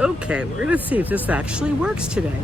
Okay, we're gonna see if this actually works today.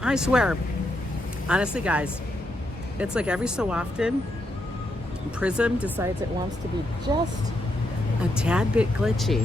I swear, honestly guys, it's like every so often, Prism decides it wants to be just a tad bit glitchy.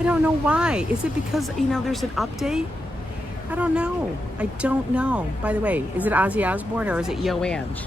I don't know why. Is it because, you know, there's an update? I don't know. I don't know. By the way, is it Ozzy Osbourne or is it Yo Ange?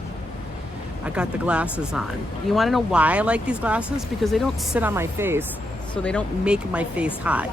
I got the glasses on. You want to know why I like these glasses? Because they don't sit on my face, so they don't make my face hot.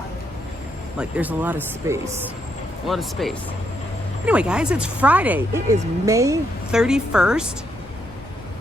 Like, there's a lot of space. A lot of space. Anyway, guys, it's Friday. It is May 31st,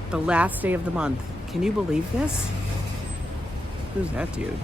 the last day of the month. Can you believe this? Who's that dude?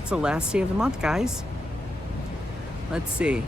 It's the last day of the month, guys. Let's see.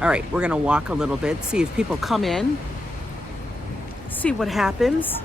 All right, we're gonna walk a little bit, see if people come in, see what happens.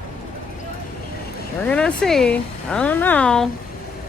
We're gonna see. I don't know.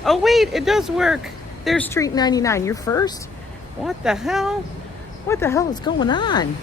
Oh wait, it does work. There's Street 99. You're first? What the hell? What the hell is going on?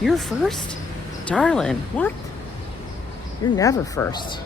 You're first? Darling, what? You're never first.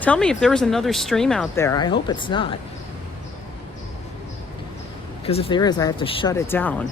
Tell me if there was another stream out there. I hope it's not. Because if there is, I have to shut it down.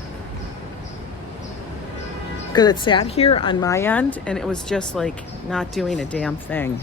Because it sat here on my end and it was just like not doing a damn thing.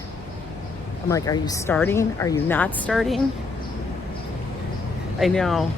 I'm like, are you starting? Are you not starting? I know.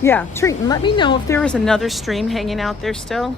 Yeah, Treaton, let me know if there was another stream hanging out there still.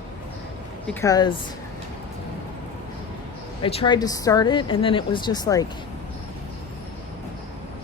Because I tried to start it and then it was just like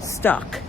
stuck.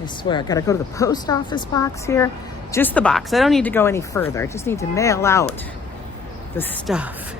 I swear, I gotta go to the post office box here. Just the box. I don't need to go any further. I just need to mail out the stuff.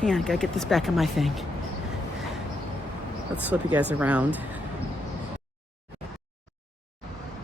Hang on, I gotta get this back on my thing. Let's flip you guys around.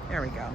There we go.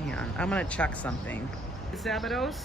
Hang on, I'm gonna check something. Szabados,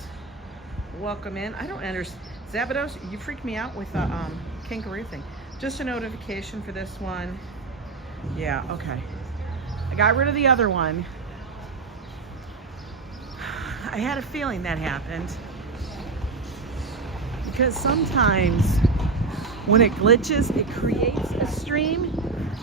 welcome in. I don't understand. Szabados, you freaked me out with the kangaroo thing. Just a notification for this one. Yeah, okay. I got rid of the other one. I had a feeling that happened. Because sometimes when it glitches, it creates a stream.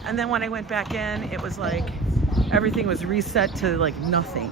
And then when I went back in, it was like everything was reset to like nothing.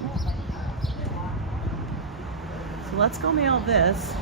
So let's go mail this.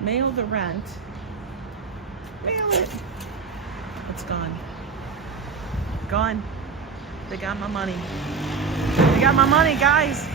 Mail the rent. Mail it. It's gone. Gone. They got my money. They got my money, guys.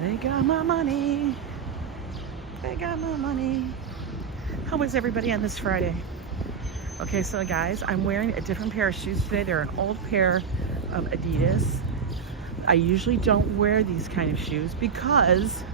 They got my money. They got my money. How was everybody on this Friday? Okay, so guys, I'm wearing a different pair of shoes today. They're an old pair of Adidas. I usually don't wear these kind of shoes because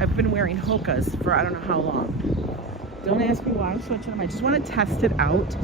I've been wearing Hokas for I don't know how long. Don't ask me why I'm switching them. I just want to test it out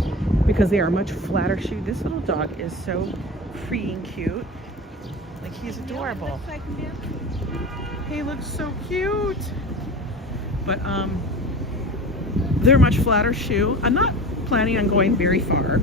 because they are a much flatter shoe. This little dog is so freaking cute. Like, he's adorable. He looks so cute. But they're a much flatter shoe. I'm not planning on going very far.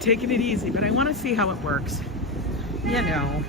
Taking it easy, but I want to see how it works. You know.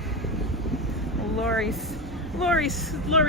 Lori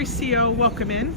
CO, welcome in.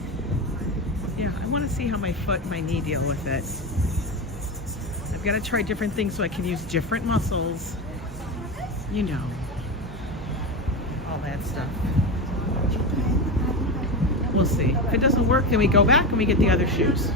Yeah, I want to see how my foot and my knee deal with it. I've got to try different things so I can use different muscles. You know. All that stuff. We'll see. If it doesn't work, then we go back and we get the other shoes.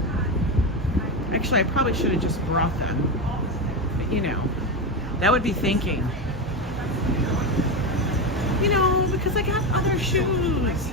Actually, I probably should have just brought them. But you know. That would be thinking. You know, because I got other shoes.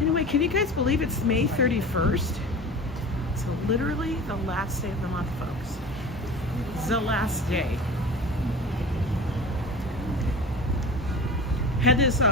Anyway, can you guys believe it's May 31st? So literally the last day of the month, folks. It's the last day. Had this,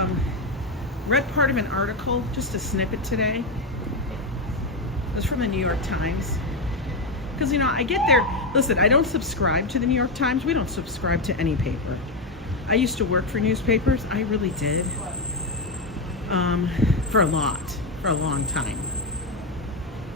read part of an article, just a snippet today. It was from the New York Times. Because, you know, I get there. Listen, I don't subscribe to the New York Times. We don't subscribe to any paper. I used to work for newspapers. I really did. For a long time.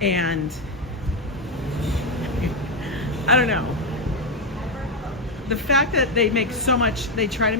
And I don't know. The fact that they make so much, they try to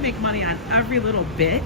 make money on every little bit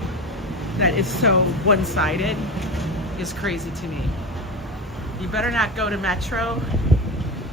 that is so one-sided is crazy to me. You better not go to Metro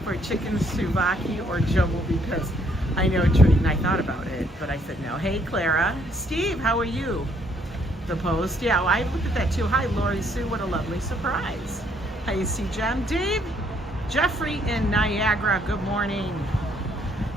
for chicken souvlaki or jumbo, because I know Trudy and I thought about it, but I said no. Hey Clara, Steve, how are you? The Post, yeah, well, I looked at that too. Hi Lori Sue, what a lovely surprise. How you see Jem? Dave, Jeffrey in Niagara, good morning.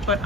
But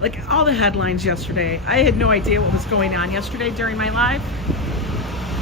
like all the headlines yesterday, I had no idea what was going on yesterday during my live.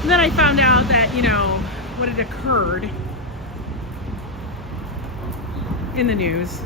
And then I found out that, you know, what had occurred in the news.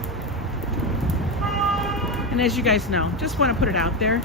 And as you guys know, just want to put it out there.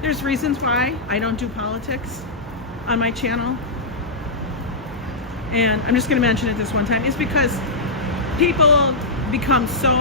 There's reasons why I don't do politics on my channel. And I'm just going to mention it this one time. It's because people become so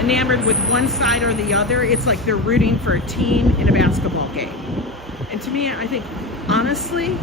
enamored with one side or the other. It's like they're rooting for a team in a basketball game. And to me, I think, honestly,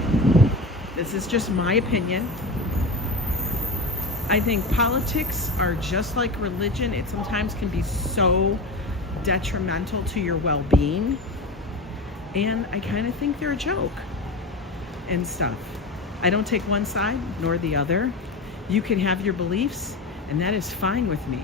this is just my opinion. I think politics are just like religion. It sometimes can be so detrimental to your well-being. And I kind of think they're a joke and stuff. I don't take one side nor the other. You can have your beliefs, and that is fine with me.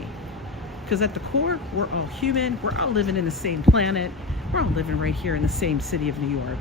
Because at the core, we're all human. We're all living in the same planet. We're all living right here in the same city of New York.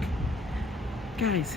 Guys,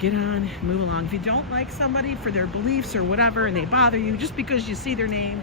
get on, move along. If you don't like somebody for their beliefs or whatever, and they bother you just because you see their name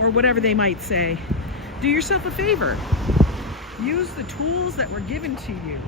or whatever they might say, do yourself a favor. Use the tools that were given to you.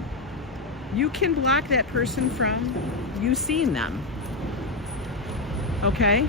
You can block that person from you seeing them. Okay?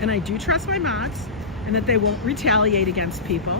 And I do trust my mods, and that they won't retaliate against people.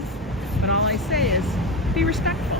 But all I say is, be respectful.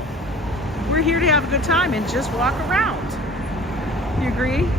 We're here to have a good time and just walk around. You agree?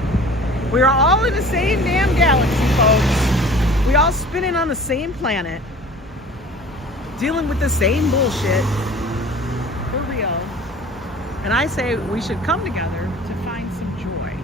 We're all in the same damn galaxy, folks. We all spinning on the same planet, dealing with the same bullshit. For real. And I say we should come together to find some joy.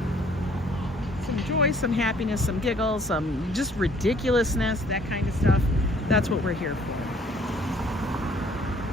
Some joy, some happiness, some giggles, some just ridiculousness, that kind of stuff. That's what we're here for.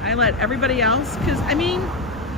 I let everybody else, because I mean,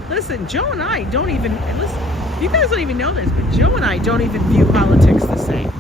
listen, Joe and I don't even, listen, you guys don't even know this, but Joe and I don't even view politics the same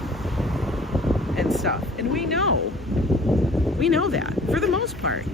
and stuff. And we know that for the most part.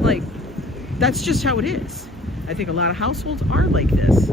Like, that's just how it is. I think a lot of households are like this.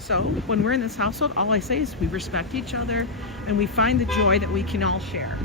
So when we're in this household, all I say is we respect each other and we find the joy that we can all share.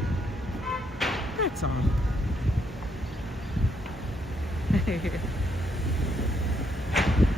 That's all.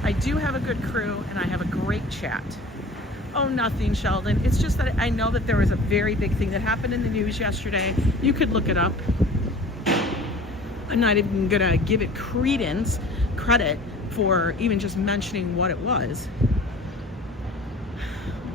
I do have a good crew and I have a great chat. Oh, nothing, Sheldon. It's just that I know that there was a very big thing that happened in the news yesterday. You could look it up. I'm not even gonna give it credit for even just mentioning what it was.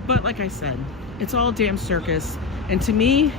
But like I said, it's all damn circus. And to me,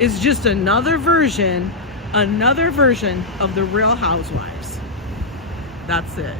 it's just another version of the Real Housewives. That's it.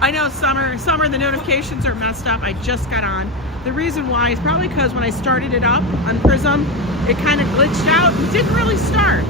I know Summer, the notifications are messed up. I just got on. The reason why is probably because when I started it up on Prism, it kind of glitched out and didn't really start.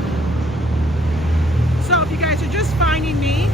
So if you guys are just finding me,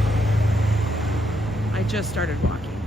I just started walking.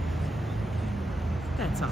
That's all.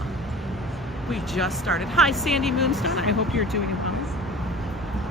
We just started. Hi, Sandy Moonstone. I hope you're doing well.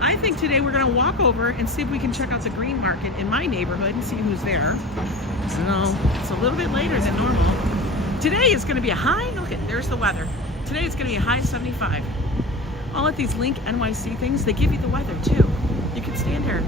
I think today we're going to walk over and see if we can check out the green market in my neighborhood and see who's there. So it's a little bit later than normal. Today is going to be a high, look at, there's the weather. Today it's going to be a high 75. All at these Link NYC things, they give you the weather too. You can stand here.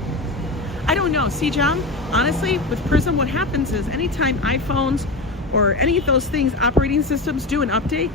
I don't know, see John, honestly, with Prism, what happens is anytime iPhones or any of those things, operating systems do an update,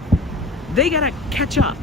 they got to catch up.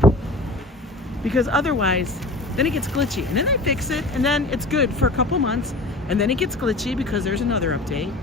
Because otherwise, then it gets glitchy. And then they fix it, and then it's good for a couple months, and then it gets glitchy because there's another update.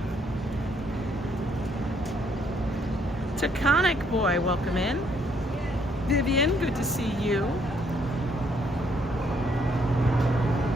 Taconic Boy, welcome in. Vivian, good to see you.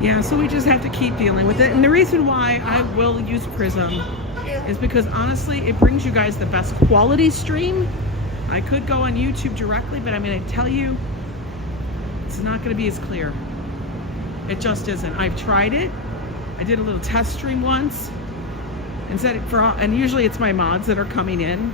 Yeah, so we just have to keep dealing with it. And the reason why I will use Prism is because honestly, it brings you guys the best quality stream I could go on YouTube directly, but I'm going to tell you, it's not going to be as clear. It just isn't. I've tried it. I did a little test stream once and said and usually it's my mods that are coming in.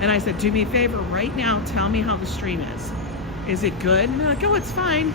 And I said, do me a favor right now, tell me how the stream is. Is it good? And they're like, oh, it's fine.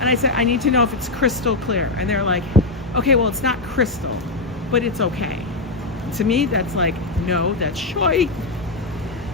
And I said, I need to know if it's crystal clear. And they're like, okay, well, it's not crystal, but it's okay. To me, that's like, no, that's shoy.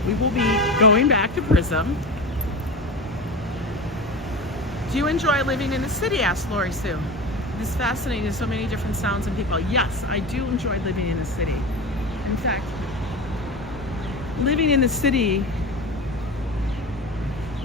We will be going back to Prism. Do you enjoy living in the city? Asked Lori Sue. It is fascinating, so many different sounds and people. Yes, I do enjoy living in the city. In fact, living in the city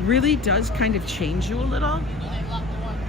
really does kind of change you a little.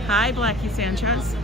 Hi, Blackie Sanchez.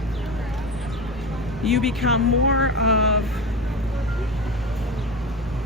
You become more of,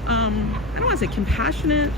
I don't want to say compassionate,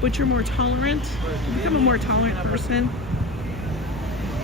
but you're more tolerant. You become a more tolerant person.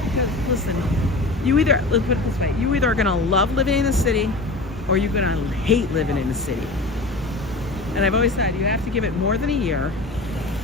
Because, listen, let's put it this way, you either are going to love living in the city or you're going to hate living in the city. And I've always said, you have to give it more than a year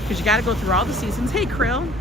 because you got to go through all the seasons. Hey, Krill.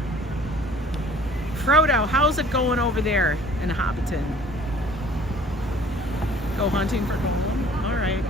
Frodo, how's it going over there in Hobbiton? Go hunting for gold. All right.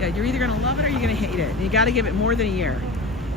Yeah, you're either going to love it or you're going to hate it. And you got to give it more than a year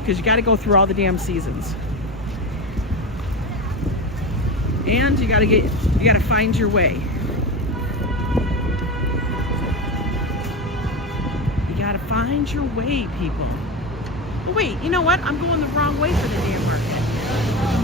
because you got to go through all the damn seasons. And you got to find your way. You got to find your way, people. Oh, wait, you know what? I'm going the wrong way for the damn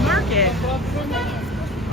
market.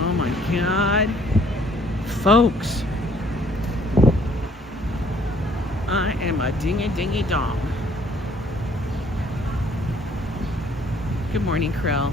Oh my God. Folks. I am a dingy dong. Good morning, Krill.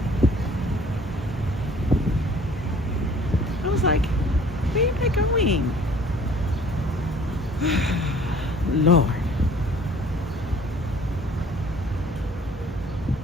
I was like, where am I going? Lord.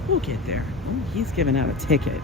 We'll get there. Oh, he's giving out a ticket.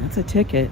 That's a ticket.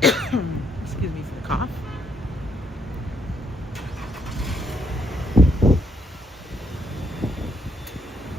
Excuse me for the cough.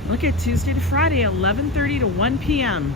Look at Tuesday to Friday, 11:30 to 1 p.m.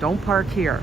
Don't park here.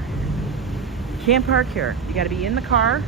You can't park here. You got to be in the car.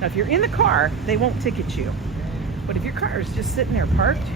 Now, if you're in the car, they won't ticket you. But if your car is just sitting there parked,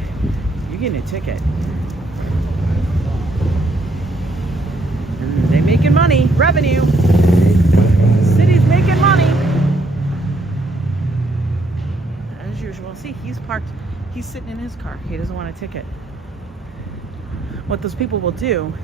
you're getting a ticket. And they're making money, revenue. The city's making money. As usual. See, he's parked. He's sitting in his car. He doesn't want a ticket. What those people will do,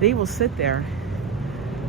they will sit there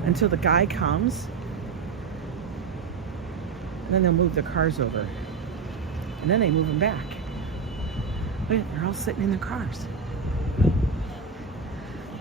until the guy comes, and then they'll move their cars over, and then they move them back. Wait, they're all sitting in their cars.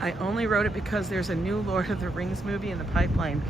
I only wrote it because there's a new Lord of the Rings movie in the pipeline.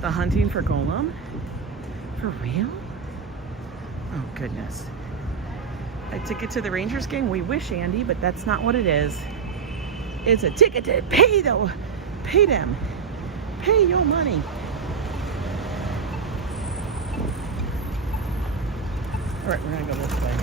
The Hunting for Golem? For real? Oh, goodness. A ticket to the Rangers game? We wish, Andy, but that's not what it is. It's a ticket to pay them. Pay your money. All right, we're gonna go this way.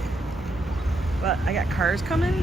But I got cars coming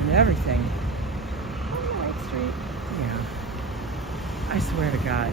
and everything. On White Street. Yeah. I swear to God.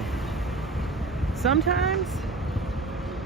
Sometimes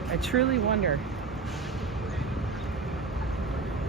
I truly wonder.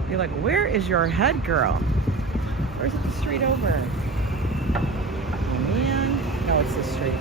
You're like, where is your head, girl? Where's the street over? Oh man. No, it's this street.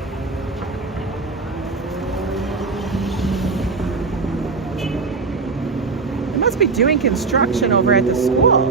They must be doing construction over at the school.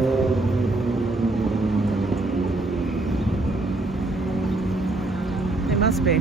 They must be.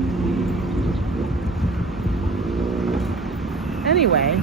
Anyway,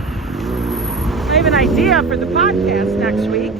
I have an idea for the podcast next week.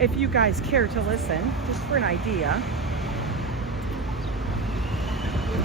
If you guys care to listen, just for an idea.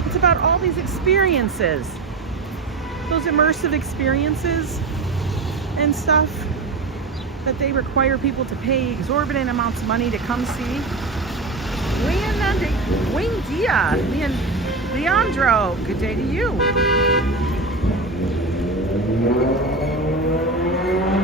It's about all these experiences. Those immersive experiences and stuff that they require people to pay exorbitant amounts of money to come see. Buen dia, Leandro. Good day to you.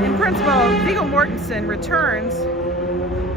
In Principal Viggo Mortensen returns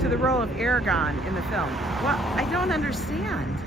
to the role of Aragon in the film. Well, I don't understand.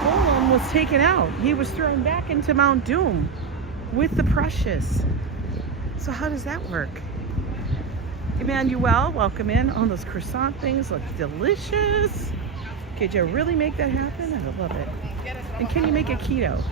Golem was taken out. He was thrown back into Mount Doom with the Precious. So how does that work? Emmanuel, welcome in. Oh, those croissant things look delicious. Could you really make that happen? I love it. And can you make it keto?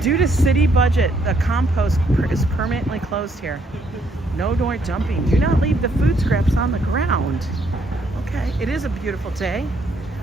Due to city budget, the compost is permanently closed here. No more dumping. Do not leave the food scraps on the ground. Okay, it is a beautiful day.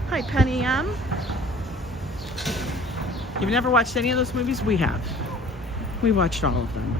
Hi, Penny M. You've never watched any of those movies? We have. We watched all of them.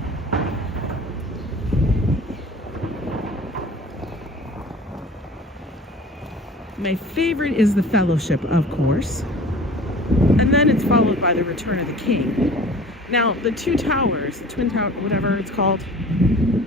My favorite is The Fellowship, of course. And then it's followed by The Return of the King. Now, the Two Towers, Twin Tower, whatever it's called,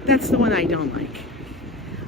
that's the one I don't like.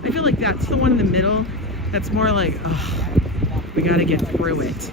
I feel like that's the one in the middle that's more like, oh, we gotta get through it.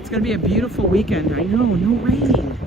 It's gonna be a beautiful weekend. I know, no rain.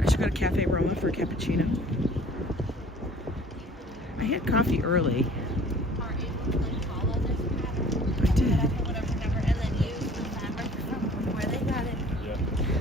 I should go to Cafe Roma for a cappuccino. I had coffee early. I did.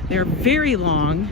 They're very long.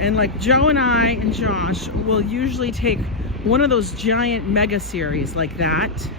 And like Joe and I and Josh will usually take one of those giant mega series like that.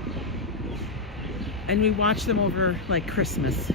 And we watch them over like Christmas.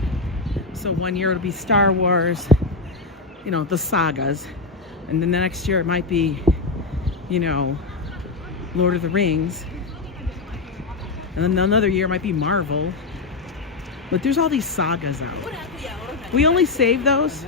So one year it'll be Star Wars, you know, the sagas. And then the next year it might be, you know, Lord of the Rings. And then another year might be Marvel. But there's all these sagas out. We only save those.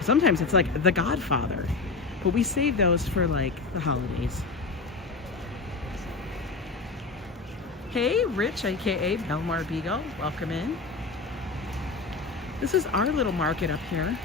Sometimes it's like The Godfather. But we save those for like the holidays. Hey, Rich, aka Belmar Beagle. Welcome in. This is our little market up here.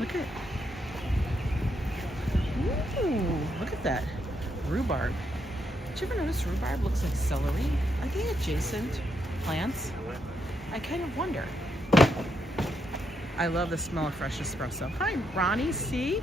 Look at, ooh, look at that rhubarb. Did you ever notice rhubarb looks like celery? Are they adjacent plants? I kind of wonder. I love the smell of fresh espresso. Hi, Ronnie C.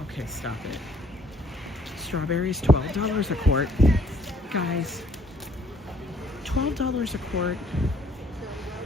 Okay, stop it. Strawberries, $12 a quart. Guys, $12 a quart.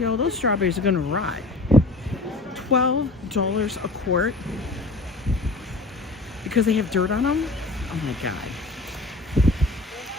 You know, those strawberries are gonna rot. $12 a quart because they have dirt on them? Oh my God.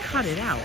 Cut it out.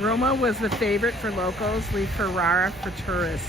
Roma was the favorite for locals, leave Ferrara for tourists.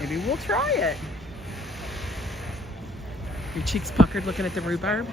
Maybe we'll try it. Your cheeks puckered looking at the rhubarb?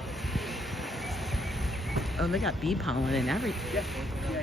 Oh, they got bee pollen and everything.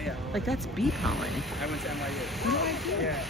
Yeah. Like, that's bee pollen. I went to NYC. What do I do? Yeah.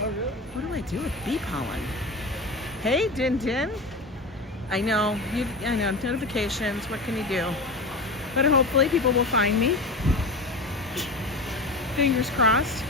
Oh, really? What do I do with bee pollen? Hey, Din Din. I know, notifications, what can you do? But hopefully people will find me. Fingers crossed.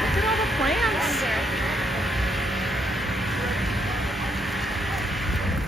Look at all the plants.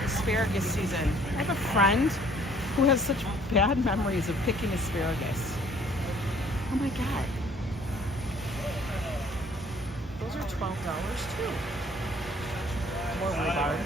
Asparagus season. I have a friend who has such bad memories of picking asparagus. Oh my God. Those are $12 too. More rhubarb.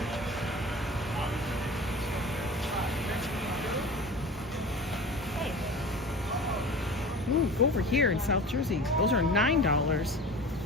Ooh, go over here in South Jersey. Those are $9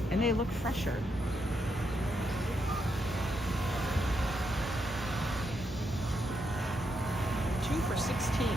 and they look fresher. Two for $16.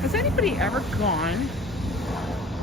Has anybody ever gone?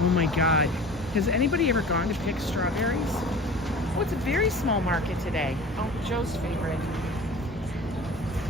Oh my God. Has anybody ever gone to pick strawberries? Oh, it's a very small market today. Oh, Joe's favorite.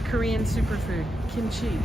Korean superfood, kimchi.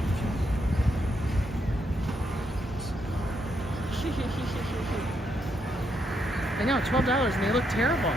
I know, $12 and they look terrible.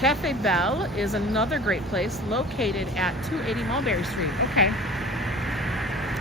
Cafe Belle is another great place located at 280 Mulberry Street. Okay.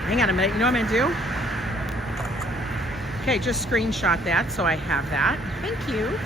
Hang on a minute. You know what I'm going to do? Okay, just screenshot that so I have that. Thank you.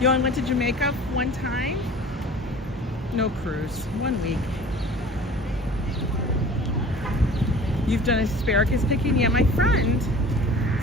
You only went to Jamaica one time? No cruise. 1 week. You've done asparagus picking? Yeah, my friend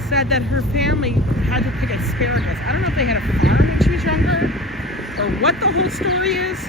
said that her family had to pick asparagus. I don't know if they had a farm when she was younger or what the whole story is,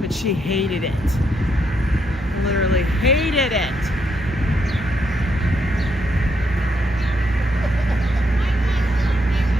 but she hated it. Literally hated it.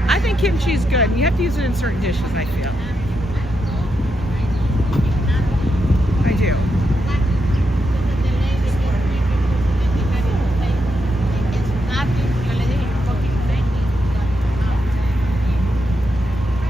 I think kimchi is good. You have to use it in certain dishes, I feel. I do.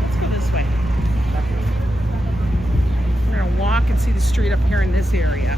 Let's go this way. We're gonna walk and see the street up here in this area.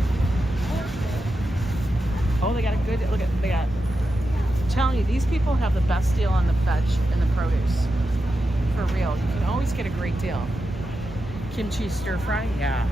Oh, they got a good look at. They got. I'm telling you, these people have the best deal on the veg and the produce. For real, you can always get a great deal. Kimchi stir fry, yeah.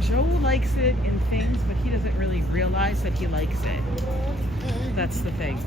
Joe likes it in things, but he doesn't really realize that he likes it. That's the thing.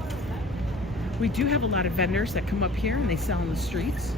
We do have a lot of vendors that come up here and they sell in the streets,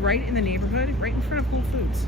right in the neighborhood, right in front of Whole Foods,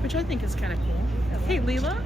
which I think is kind of cool. Hey, Lila.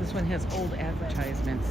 This one has old advertisements.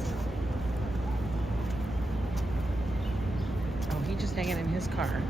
Oh, he's just hanging in his car.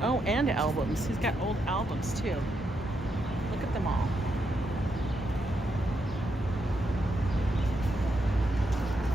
Oh, and albums. He's got old albums too. Look at them all.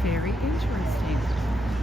Very interesting.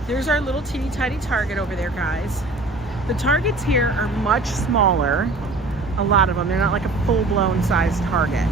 There's our little teeny tiny Target over there, guys. The Targets here are much smaller. A lot of them. They're not like a full-blown size Target.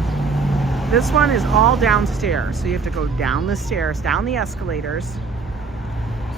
This one is all downstairs, so you have to go down the stairs, down the escalators,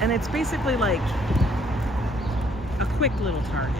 and it's basically like a quick little Target.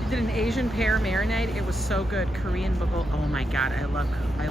We did an Asian pear marinade. It was so good. Korean bagel. Oh my god, I love that. I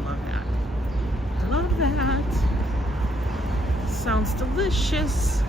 love that. Sounds delicious.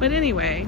But anyway,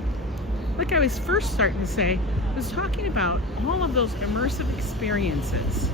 like I was first starting to say, I was talking about all of those immersive experiences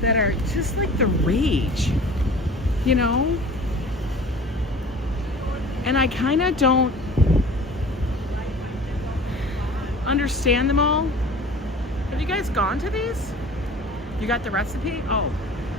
that are just like the rage, you know? And I kind of don't understand them all. Have you guys gone to these? You got the recipe? Oh,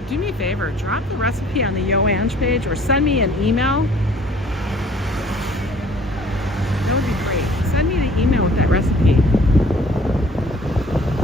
do me a favor, drop the recipe on the Yo Ange page or send me an email. Send me the email with that recipe.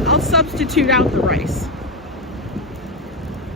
I'll substitute out the rice.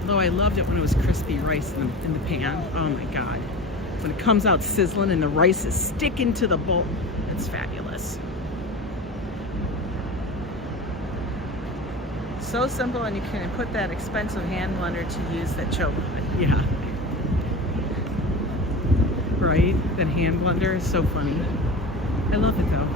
Oh, I loved it when it was crispy rice in the pan. Oh my god. When it comes out sizzling and the rice is sticking to the bowl. It's fabulous. So simple, and you can put that expensive hand blender to use that choke. Yeah. Right? That hand blender is so funny. I love it though.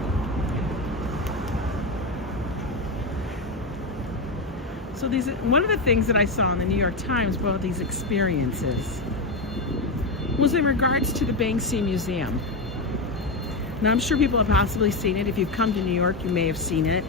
So one of the things that I saw in the New York Times about these experiences was in regards to the Banksy Museum. Now I'm sure people have possibly seen it. If you've come to New York, you may have seen it.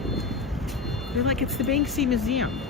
They're like, it's the Banksy Museum.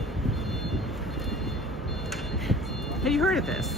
Have you heard of this?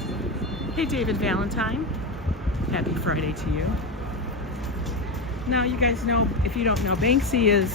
Hey, David Valentine. Happy Friday to you. Now, you guys know, if you don't know, Banksy is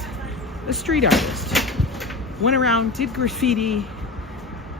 a street artist. Went around, did graffiti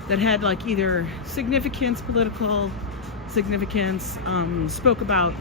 that had like either significance, political significance, spoke about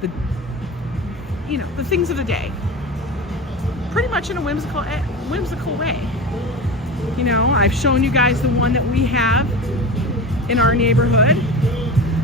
the, you know, the things of the day. Pretty much in a whimsical way. You know, I've shown you guys the one that we have in our neighborhood.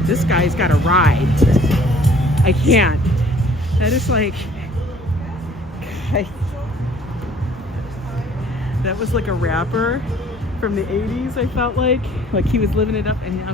This guy's got a ride. I can't. That is like, That was like a rapper from the 80s, I felt like he was living it up, and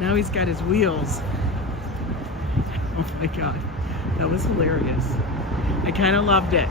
now he's got his wheels. Oh my god, that was hilarious. I kind of loved it.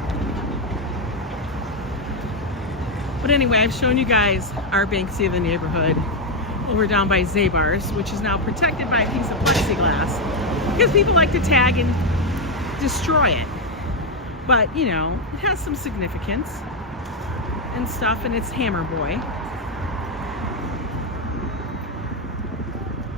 But anyway, I've shown you guys our Banksy of the neighborhood over down by Szabados, which is now protected by a piece of plexiglass because people like to tag and destroy it. But you know, it has some significance and stuff, and it's Hammer Boy.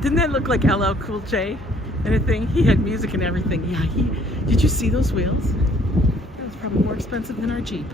Didn't that look like LL Cool J and a thing? He had music and everything. Yeah, did you see those wheels? That was probably more expensive than our Jeep.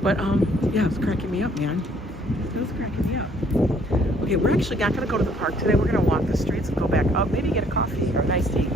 But yeah, it was cracking me up, man. It was cracking me up. Okay, we're actually not gonna go to the park today. We're gonna walk the streets and go back up, maybe get a coffee or a nice tea.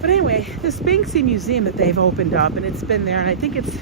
But anyway, this Banksy museum that they've opened up, and it's been there, and I think it's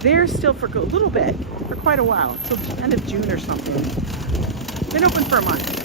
there still for a little bit, for quite a while, till the end of June or something. Been open for a month.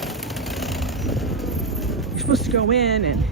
You're supposed to go in and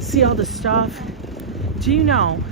see all the stuff. Do you know,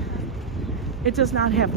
it does not have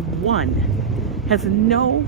has no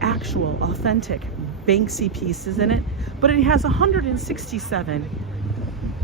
actual authentic Banksy pieces in it, but it has 167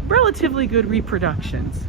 relatively good reproductions.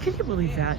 Can you believe that?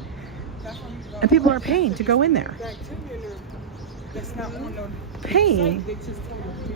And people are paying to go in there. Paying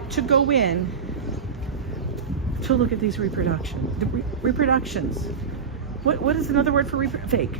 to go in to look at these reproductions. Reproductions. What is another word for fake?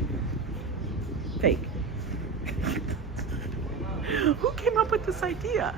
Fake. Who came up with this idea?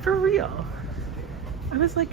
For real. I was like,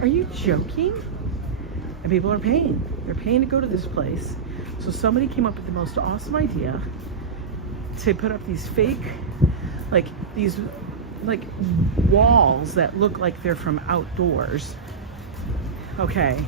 are you joking? And people are paying. They're paying to go to this place. So somebody came up with the most awesome idea to put up these fake, these walls that look like they're from outdoors. Okay.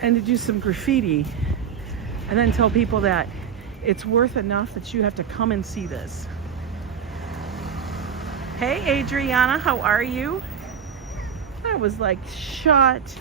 And to do some graffiti and then tell people that it's worth enough that you have to come and see this. Hey Adriana, how are you? I was like, shut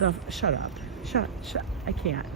up. Shut. I can't.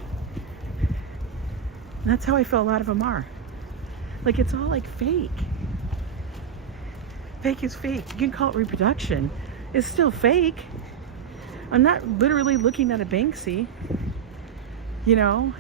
And that's how I feel a lot of them are. Like, it's all like fake. Fake is fake. You can call it reproduction. It's still fake. I'm not literally looking at a Banksy, you know?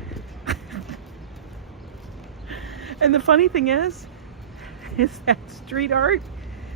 And the funny thing is that street art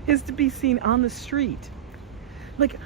is to be seen on the street. Like,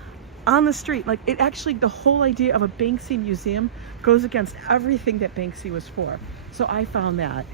on the street. Like, it actually, the whole idea of a Banksy museum goes against everything that Banksy was for. So I found that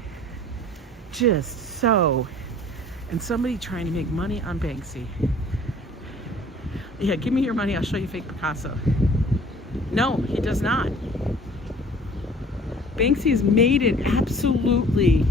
just so, and somebody trying to make money on Banksy. Yeah, give me your money, I'll show you fake Picasso. No, he does not. Banksy has made it absolutely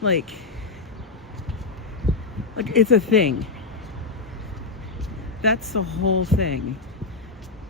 like it's a thing. That's the whole thing.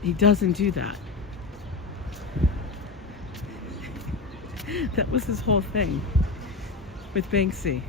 He doesn't do that. That was his whole thing with Banksy.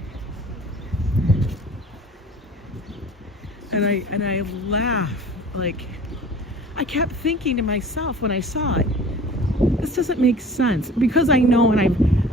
And I laugh, like, I kept thinking to myself when I saw it, this doesn't make sense, because I know, and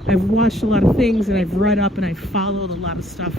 I've watched a lot of things, and I've read up, and I've followed a lot of stuff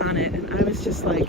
on it, and I was just like,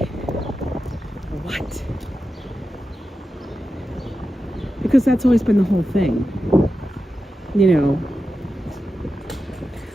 what? Because that's always been the whole thing, you know.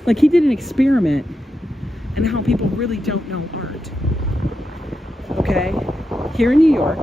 Like, he did an experiment in how people really don't know art. Okay, here in New York,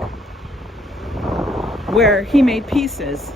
where he made pieces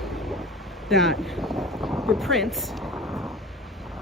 that were prints,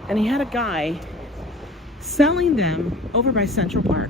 and he had a guy selling them over by Central Park.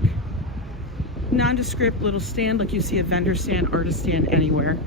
Nondescript little stand, like you see a vendor stand, artist stand anywhere.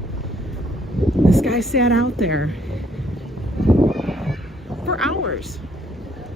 This guy sat out there for hours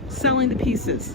selling the pieces.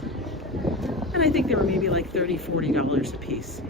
And I think they were maybe like $30, $40 a piece.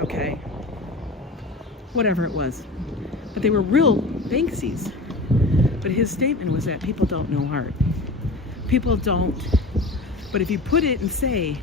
Okay, whatever it was, but they were real Banksies. But his statement was that people don't know art. People don't, but if you put it and say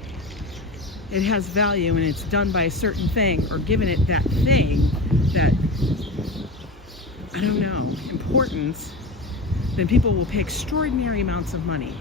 it has value and it's done by a certain thing, or given it that thing, that, I don't know, importance, then people will pay extraordinary amounts of money,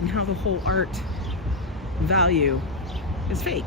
and how the whole art value is fake.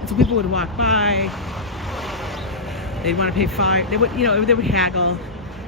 And so people would walk by, they'd want to pay $5, they would, you know, they would haggle.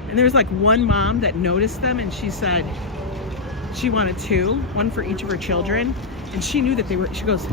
And there was like one mom that noticed them, and she said she wanted 2, one for each of her children, and she knew that they were, she goes,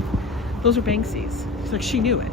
those are Banksy's. She's like, she knew it.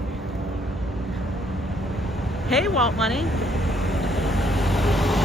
Hey, Waltmoney.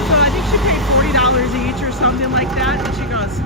So I think she paid $40 each or something like that, and she goes,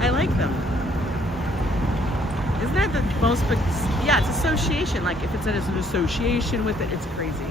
I like them. Isn't that the most, yeah, it's association. Like if it's an association with it, it's crazy.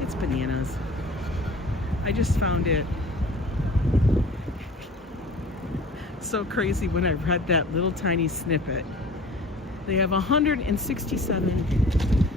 It's bananas. I just found it so crazy when I read that little tiny snippet. They have 167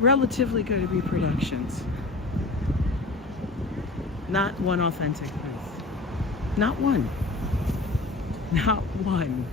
relatively good reproductions. Not one authentic piece. Not one. Not one.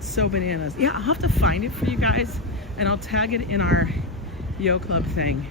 So bananas. Yeah, I'll have to find it for you guys, and I'll tag it in our Yo Club thing,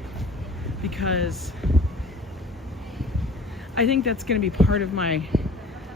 because I think that's going to be part of my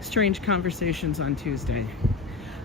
strange conversations on Tuesday,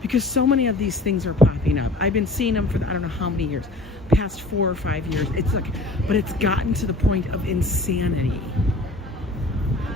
because so many of these things are popping up. I've been seeing them for I don't know how many years, past 4 or 5 years. It's like, but it's gotten to the point of insanity.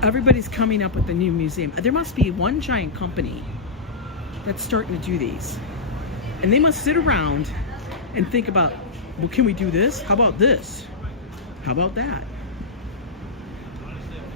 Everybody's coming up with a new museum. There must be one giant company that's starting to do these, and they must sit around and think about, well, can we do this? How about this? How about that?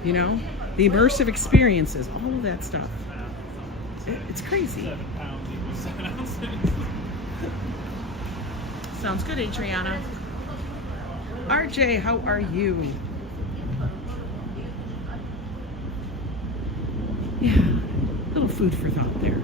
You know, the immersive experiences, all of that stuff. It's crazy. Sounds good, Adriana. RJ, how are you? Yeah, little food for thought there.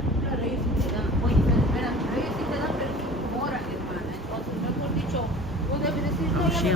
Oh, she's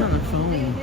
on the phone.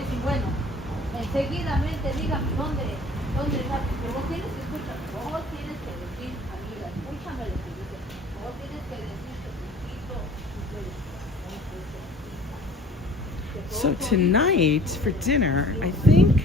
So tonight for dinner, I think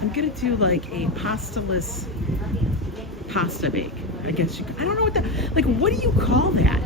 I'm gonna do like a pasteless pasta bake. I guess you, I don't know what that, like, what do you call that?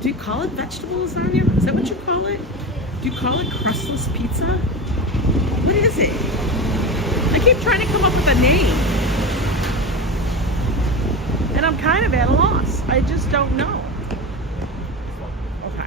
Do you call it vegetable lasagna? Is that what you call it? Do you call it crustless pizza? What is it? I keep trying to come up with a name, and I'm kind of at a loss. I just don't know. Okay.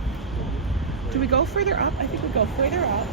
Do we go further up? I think we go further up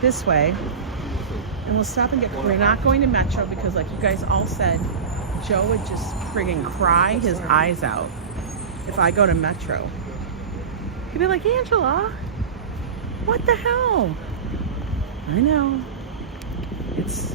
this way, and we'll stop and get, we're not going to Metro because, like you guys all said, Joe would just friggin' cry his eyes out if I go to Metro. He'd be like, Angela, what the hell? I know. It's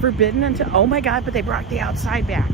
forbidden until, oh my God, but they brought the outside back.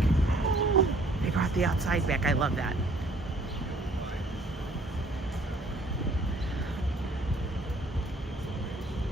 They brought the outside back. I love that.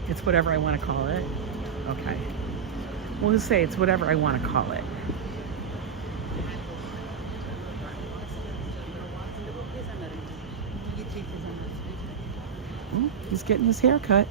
It's whatever I want to call it. Okay. We'll just say it's whatever I want to call it. He's getting his hair cut.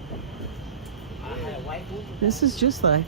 This is just like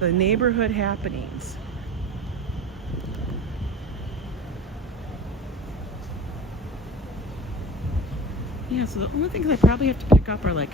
the neighborhood happenings. Yeah, so the only things I probably have to pick up are like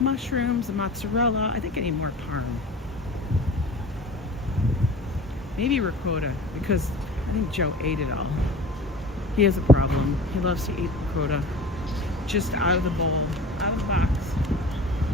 mushrooms and mozzarella. I think I need more parm. Maybe ricotta, because I think Joe ate it all. He has a problem. He loves to eat ricotta just out of the bowl, out of the box,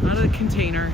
out of the container.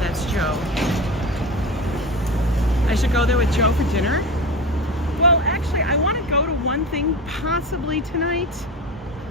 That's Joe. I should go there with Joe for dinner. Well, actually, I want to go to one thing possibly tonight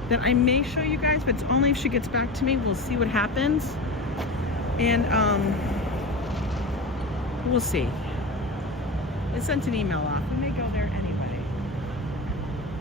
that I may show you guys, but it's only if she gets back to me. We'll see what happens. And we'll see. I sent an email off. We may go there anyway.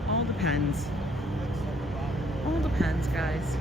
All depends. All depends, guys.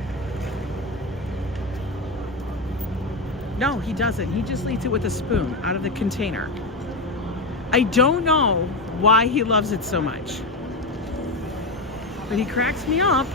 No, he doesn't. He just eats it with a spoon out of the container. I don't know why he loves it so much. But he cracks me up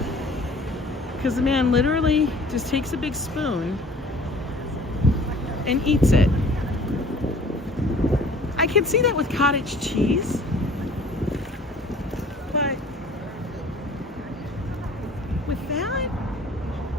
because the man literally just takes a big spoon and eats it. I can see that with cottage cheese, but with that,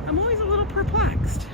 I'm always a little perplexed.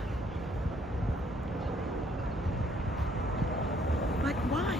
Like, why?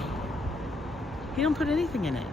He don't put anything in it.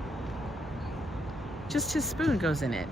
Just his spoon goes in it.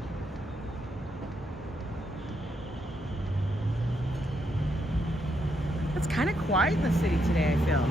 It's kind of quiet in the city today, I feel.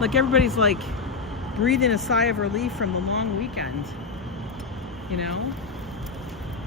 Like everybody's like breathing a sigh of relief from the long weekend. You know?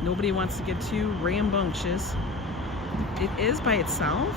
Nobody wants to get too rambunctious. It is by itself.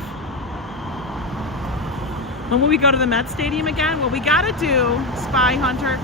And when we go to the Met Stadium again, what we gotta do, Spy Hunter,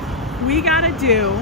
we gotta do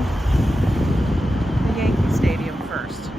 the Yankee Stadium first.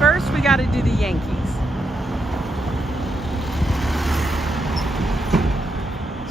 First, we gotta do the Yankees.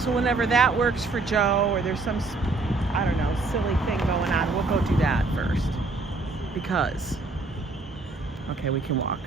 So whenever that works for Joe, or there's some, I don't know, silly thing going on, we'll go do that first. Because, okay, we can walk.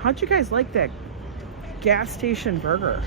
How'd you guys like that gas station burger?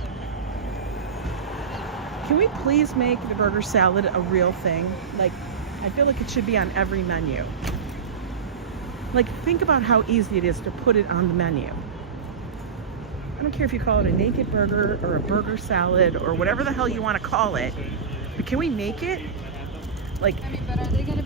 Can we please make the burger salad a real thing? Like, I feel like it should be on every menu. Like, think about how easy it is to put it on the menu. I don't care if you call it a naked burger or a burger salad or whatever the hell you want to call it. But can we make it like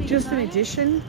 just an addition?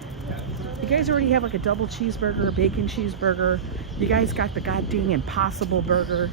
You guys already have like a double cheeseburger, a bacon cheeseburger. You guys got the goddamn Impossible burger.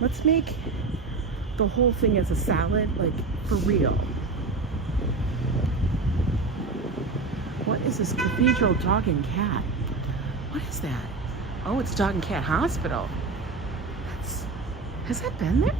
Let's make the whole thing as a salad, like for real. What is this Cathedral Dog and Cat? What is that? Oh, it's Dog and Cat Hospital. Has that been there?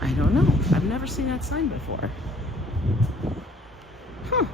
I don't know. I've never seen that sign before. Huh.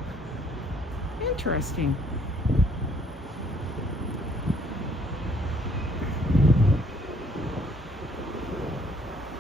Interesting.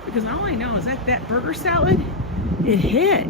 Because all I know is that burger salad, it hit.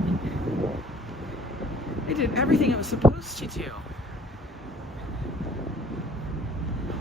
It did everything it was supposed to do.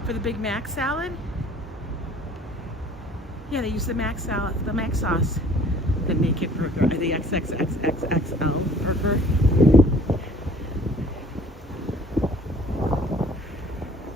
For the Big Mac salad, yeah, they use the Mac salad, the Mac sauce, the naked burger, the XXXXXL burger.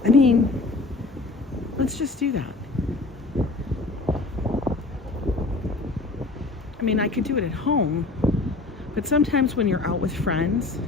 I mean, let's just do that. I mean, I could do it at home, but sometimes when you're out with friends,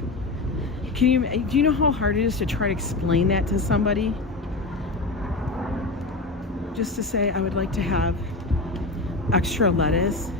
do you know how hard it is to try to explain that to somebody? Just to say, I would like to have extra lettuce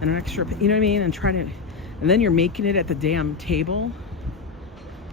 and an extra, you know what I mean? And then you're making it at the damn table.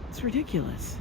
It's ridiculous.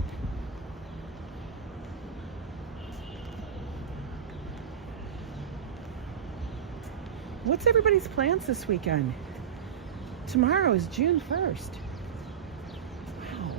What's everybody's plans this weekend? Tomorrow is June 1st. Wow.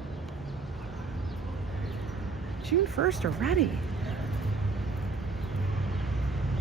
June 1st already.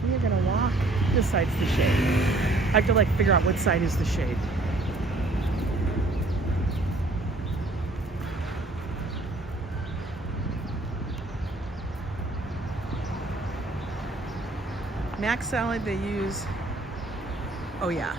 We are gonna walk. This side's the shade. I have to like figure out what side is the shade. Mac salad they use. Oh yeah.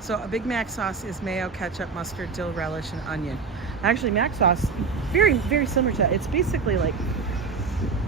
So a Big Mac sauce is mayo, ketchup, mustard, dill, relish, and onion. Actually, Mac sauce, very, very similar to that. It's basically like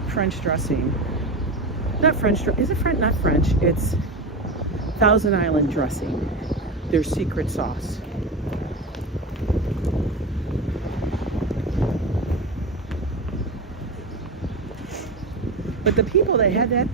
French dressing. Not French, is it French? Not French. It's Thousand Island dressing. Their secret sauce. But the people that had that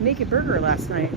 naked burger last night,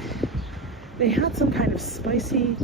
they had some kind of spicy,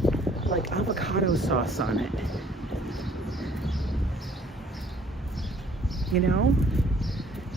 like avocado sauce on it. You know?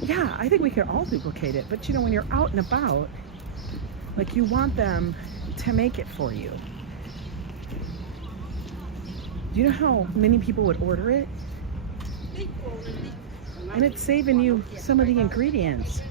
Yeah, I think we could all duplicate it. But you know, when you're out and about, like you want them to make it for you. Do you know how many people would order it? And it's saving you some of the ingredients.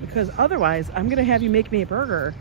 Because otherwise, I'm gonna have you make me a burger.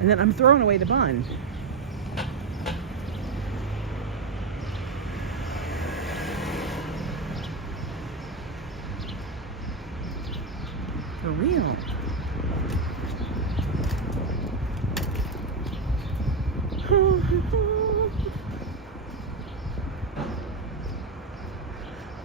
And then I'm throwing away the bun. For real.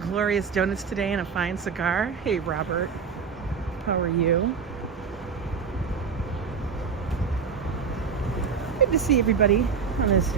Glorious donuts today and a fine cigar. Hey Robert, how are you? Good to see everybody on this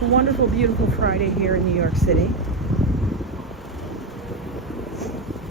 wonderful, beautiful Friday here in New York City.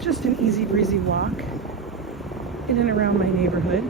Just an easy breezy walk in and around my neighborhood.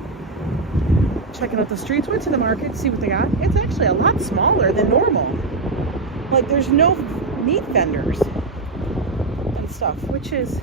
Checking out the streets, went to the market, see what they got. It's actually a lot smaller than normal. Like there's no meat vendors and stuff, which is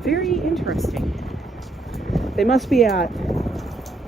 very interesting. They must be at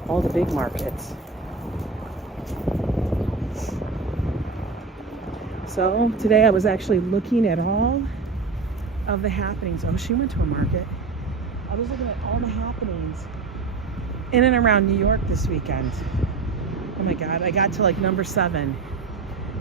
all the big markets. So today I was actually looking at all of the happenings. Oh, she went to a market. I was looking at all the happenings in and around New York this weekend. Oh my God, I got to like number 7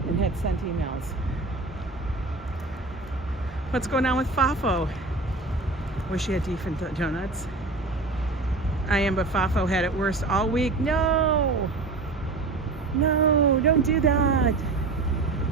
and had sent emails. What's going on with FAFO? Wish she had decent donuts. I am, but FAFO had it worse all week. No! No, don't do that.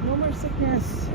No more sickness.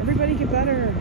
Everybody get better.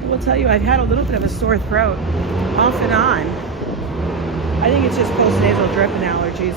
I will tell you, I've had a little bit of a sore throat off and on. I think it's just postnasal drip and allergies.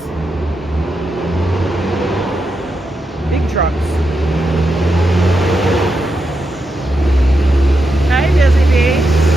Big trucks. Hi, Busy Bee.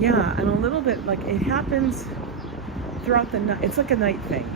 Yeah, I'm a little bit like it happens throughout the night. It's like a night thing.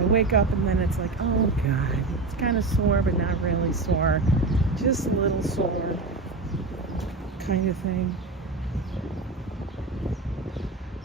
I wake up and then it's like, oh God, it's kind of sore, but not really sore. Just a little sore kind of thing.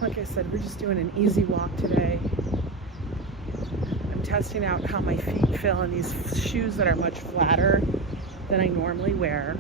Like I said, we're just doing an easy walk today. I'm testing out how my feet feel in these shoes that are much flatter than I normally wear.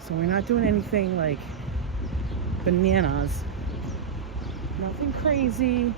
So we're not doing anything like bananas. Nothing crazy.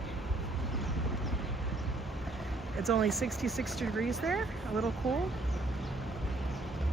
It's only 66 degrees there. A little cool.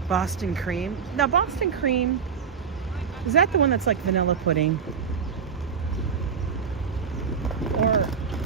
Boston cream. Now Boston cream, is that the one that's like vanilla pudding?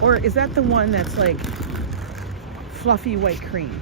Or is that the one that's like fluffy white cream?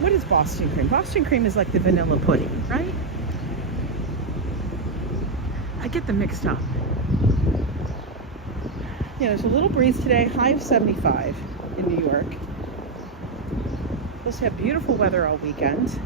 What is Boston cream? Boston cream is like the vanilla pudding, right? I get them mixed up. Yeah, there's a little breeze today, high of 75 in New York. Supposed to have beautiful weather all weekend.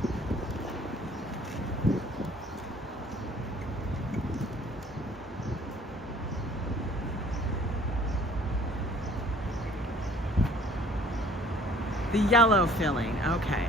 The yellow filling, okay.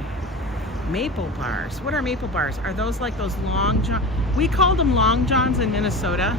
Maple bars. What are maple bars? Are those like those long john? We called them long johns in Minnesota.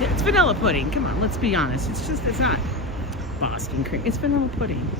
Yeah, it's vanilla pudding. Come on, let's be honest. It's not Boston cream. It's vanilla pudding.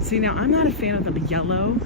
See, now I'm not a fan of the yellow.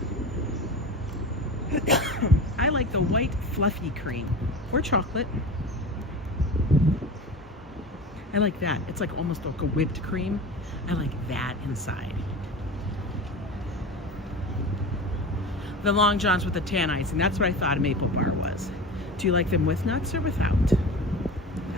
I like the white fluffy cream or chocolate. I like that. It's like almost like a whipped cream. I like that inside. The long johns with the tan icing. That's what I thought a maple bar was. Do you like them with nuts or without?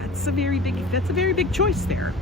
That's a very big choice there.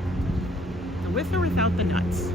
The with or without the nuts.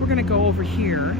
We're gonna go over here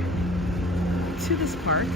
to this park.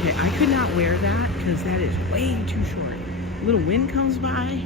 Okay, I could not wear that because that is way too short. A little wind comes by.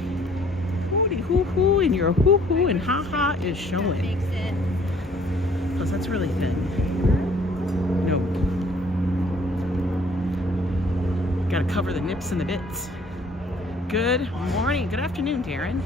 Hooty hoo hoo, and your hoo hoo and ha ha is showing. Plus that's really thin. Gotta cover the nips and the bits. Good morning. Good afternoon, Darren.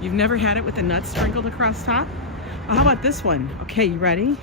You've never had it with the nuts sprinkled across top? Well, how about this one? Okay, you ready?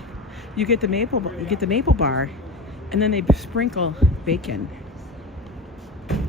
You get the maple bar, and then they sprinkle bacon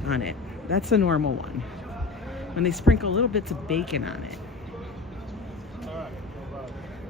on it. That's the normal one. When they sprinkle little bits of bacon on it.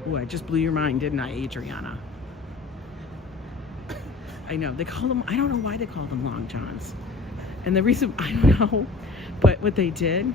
Ooh, I just blew your mind, didn't I, Adriana? I know, they call them, I don't know why they call them Long Johns. And the reason, I don't know, but what they did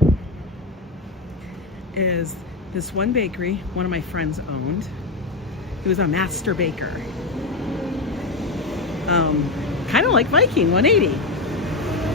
is this one bakery, one of my friends owned. He was a master baker. Kind of like Viking 180,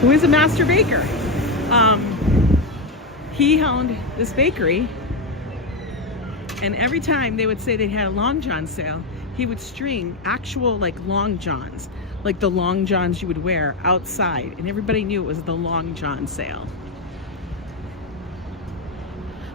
who is a master baker. He owned this bakery, and every time they would say they had a Long John sale, he would string actual like Long Johns, like the Long Johns you would wear outside, and everybody knew it was the Long John sale.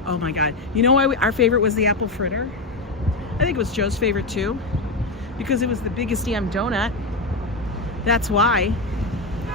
Oh my God. You know why our favorite was the apple fritter? I think it was Joe's favorite too, because it was the biggest damn donut. That's why.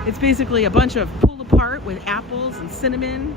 It's basically a bunch of pulled apart with apples and cinnamon.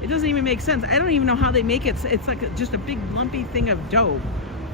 It doesn't even make sense. I don't even know how they make it. It's like just a big lumpy thing of dough,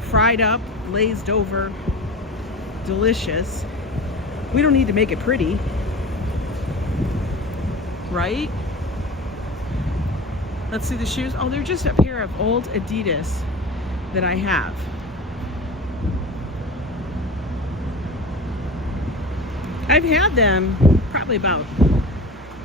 fried up, glazed over, delicious. We don't need to make it pretty, right? Let's see the shoes. Oh, they're just a pair of old Adidas that I have. I've had them probably about,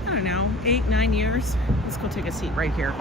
I don't know, 8-9 years. Let's go take a seat right here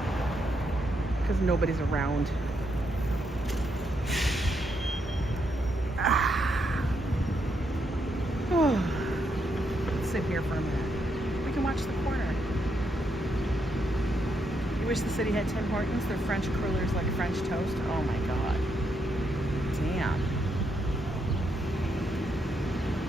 because nobody's around. Oh. Let's sit here for a minute. We can watch the corner. You wish the city had Tim Hortons? They're French crullers like French toast. Oh my God. Damn.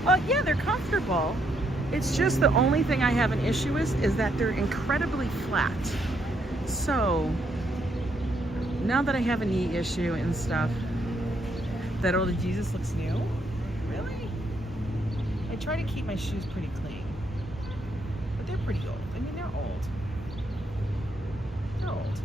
Well, yeah, they're comfortable. It's just the only thing I have an issue with is that they're incredibly flat. So now that I have a knee issue and stuff, that old Jesus looks new. Really? I try to keep my shoes pretty clean, but they're pretty old. I mean, they're old. They're old.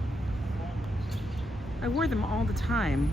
I wore them all the time.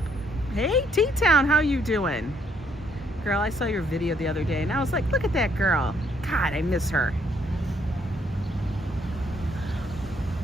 Hey, T-Town, how you doing? Girl, I saw your video the other day and I was like, look at that girl. God, I miss her.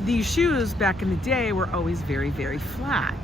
These shoes back in the day were always very, very flat.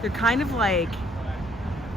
They're kind of like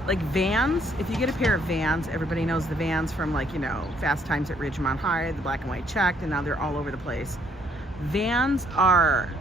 Vans. If you get a pair of Vans, everybody knows the Vans from, like, you know, Fast Times at Ridgemont High, the black and white checked, and now they're all over the place. Vans are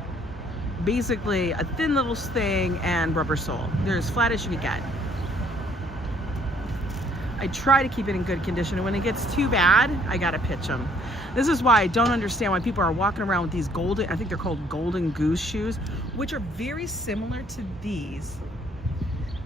basically a thin little thing and rubber sole. They're as flat as you can get. I try to keep it in good condition, and when it gets too bad, I gotta pitch them. This is why I don't understand why people are walking around with these golden, I think they're called Golden Goose shoes, which are very similar to these,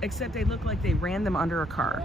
except they look like they ran them under a car.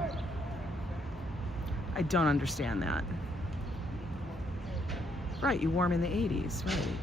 I don't understand that. Right, you wore them in the 80s, right?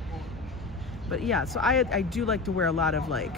But yeah, so I do like to wear a lot of like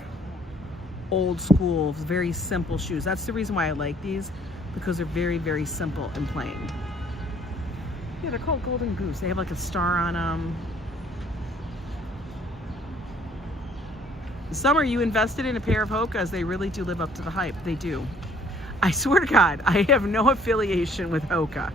old school, very simple shoes. That's the reason why I like these, because they're very, very simple and plain. Yeah, they're called Golden Goose. They have like a star on them. Summer, you invested in a pair of Hokas. They really do live up to the hype. They do. I swear to God, I have no affiliation with Hoka.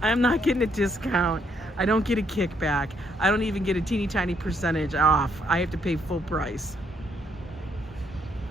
I'm not getting a discount. I don't get a kickback. I don't even get a teeny tiny percentage off. I have to pay full price.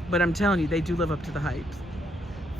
But I'm telling you, they do live up to the hype.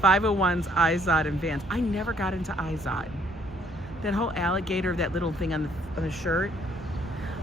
501s, Izod, and Vans. I never got into Izod. That whole alligator, that little thing on the shirt.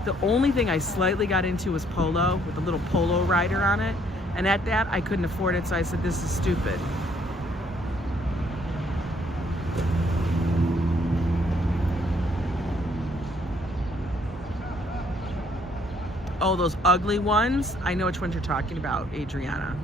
The only thing I slightly got into was Polo, with a little Polo rider on it. And at that, I couldn't afford it, so I said, this is stupid. Oh, those ugly ones? I know which ones you're talking about, Adriana.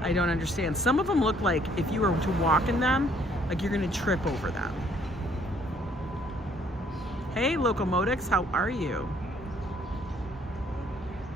I don't understand. Some of them look like if you were to walk in them, like you're gonna trip over them. Hey, Locomotics, how are you?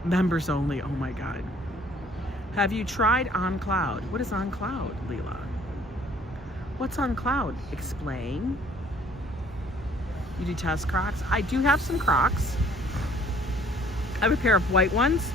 Members only, oh my God. Have you tried On Cloud? What is On Cloud, Lila? What's on Cloud? Explain. You detest Crocs? I do have some Crocs. I have a pair of white ones.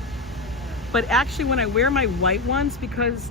But actually when I wear my white ones, because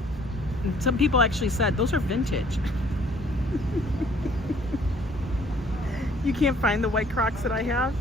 some people actually said those are vintage. You can't find the white Crocs that I have.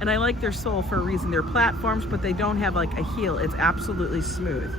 And I like their sole for a reason. They're platforms, but they don't have like a heel. It's absolutely smooth.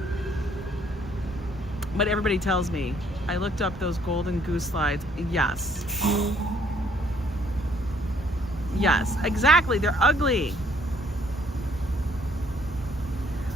But everybody tells me, I looked up those golden goose slides. Yes. Yes, exactly. They're ugly.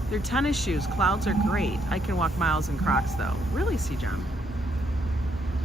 They're tennis shoes. Clouds are great. I can walk miles in Crocs though. Really, C-Jam?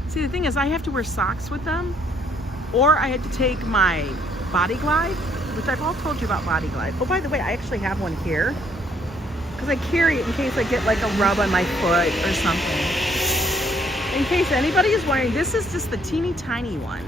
See, the thing is I have to wear socks with them, or I had to take my Body Glide, which I've all told you about Body Glide. Oh, by the way, I actually have one here because I carry it in case I get like a rub on my foot or something. In case anybody is wondering, this is just the teeny tiny one.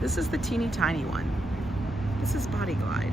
This is the teeny tiny one. This is Body Glide.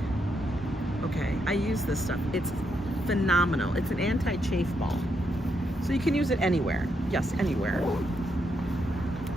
Okay, I use this stuff. It's phenomenal. It's an anti-chafe ball. So you can use it anywhere. Yes, anywhere.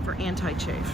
For anti-chafe.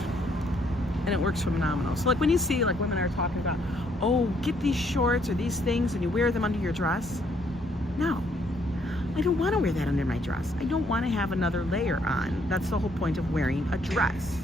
And it works phenomenal. So like when you see like women are talking about, oh, get these shorts or these things and you wear them under your dress. No, I don't want to wear that under my dress. I don't want to have another layer on. That's the whole point of wearing a dress,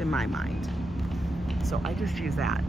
in my mind. So I just use that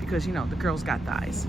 because, you know, the girl's got thighs.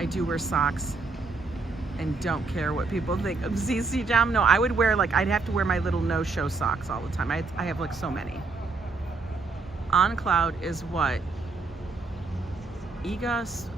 I do wear socks and don't care what people think of ZC Jam. No, I would wear like, I'd have to wear my little no-show socks all the time. I have like so many. On Cloud is what? Iga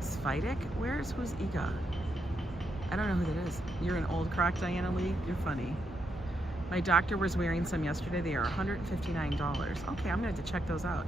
Swiatek? Who's Iga? I don't know who that is. You're an old Croc, Diana Lee? You're funny. My doctor was wearing some yesterday. They are $159. Okay, I'm gonna have to check those out.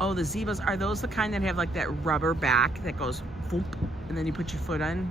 Oh, the Zebas, are those the kind that have like that rubber back that goes whoop, and then you put your foot on?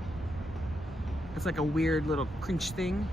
It's like a weird little crunch thing.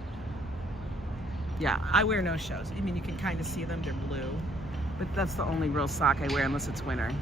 Yeah, I wear no shows. I mean, you can kind of see them, they're blue. But that's the only real sock I wear unless it's winter.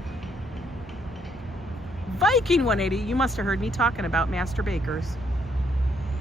Viking 180, you must have heard me talking about Master Bakers.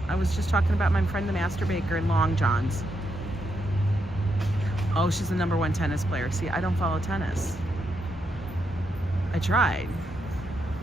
I was just talking about my friend the Master Baker in Long John's. Oh, she's the #1 tennis player. See, I don't follow tennis. I tried.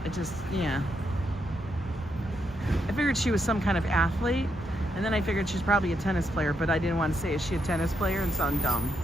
I just, yeah. I figured she was some kind of athlete, and then I figured she's probably a tennis player, but I didn't want to say, is she a tennis player, and sound dumb.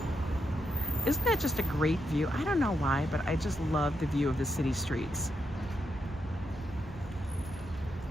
Isn't that just a great view? I don't know why, but I just love the view of the city streets.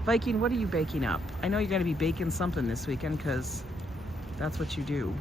Viking, what are you baking up? I know you're going to be baking something this weekend, because that's what you do.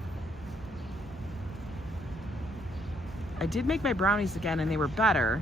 I did make my brownies again, and they were better.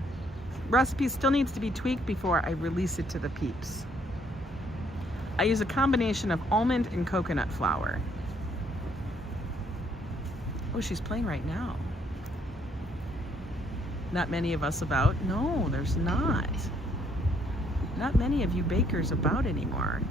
Recipe still needs to be tweaked before I release it to the peeps. I use a combination of almond and coconut flour. Oh, she's playing right now. Not many of us about? No, there's not. Not many of you bakers about anymore.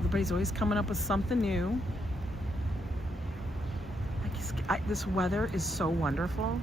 Everybody's always coming up with something new. This weather is so wonderful.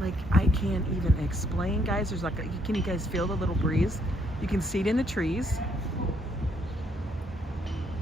Like, I can't even explain, guys. There's like, can you guys feel the little breeze? You can see it in the trees.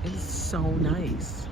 It is so nice.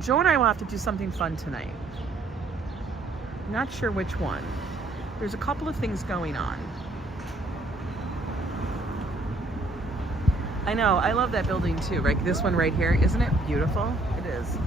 Joe and I will have to do something fun tonight. I'm not sure which one. There's a couple of things going on. I know, I love that building too, right? This one right here, isn't it beautiful? It is.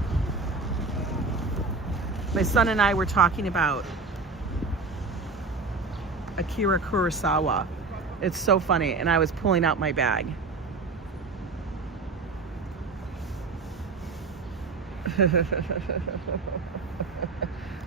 My son and I were talking about Akira Kurosawa. It's so funny, and I was pulling out my bag.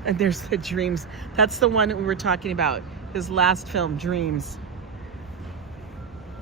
And there's the Dreams. That's the one that we were talking about. His last film, Dreams,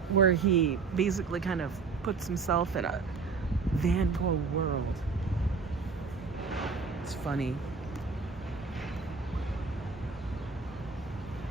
where he basically kind of puts himself in a Van Gogh world. It's funny.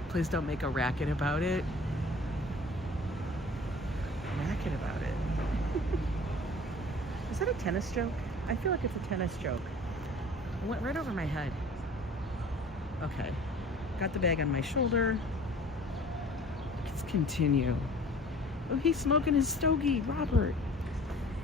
Please don't make a racket about it. Racket about it. Is that a tennis joke? I feel like it's a tennis joke. It went right over my head. Okay. Got the bag on my shoulder. Let's continue. Oh, he's smoking his stogie, Robert.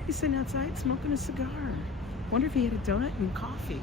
He's sitting outside smoking a cigar. Wonder if he had a donut and coffee.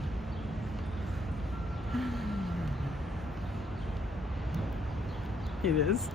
It is.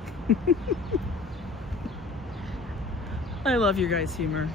I love your guys' humor.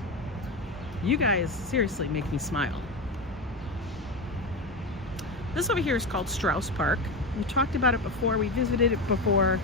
You guys seriously make me smile. This over here is called Strauss Park. We talked about it before. We visited it before.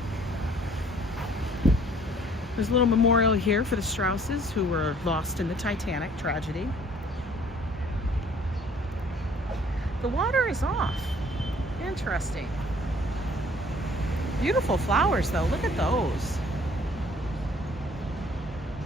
There's a little memorial here for the Strausses who were lost in the Titanic tragedy. The water is off. Interesting. Beautiful flowers though. Look at those.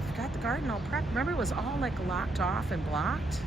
They've got the garden all prepped. Remember it was all like locked off and blocked?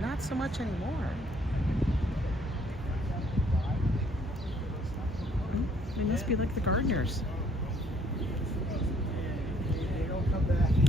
Not so much anymore. They must be like the gardeners.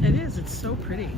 It is. It's so pretty.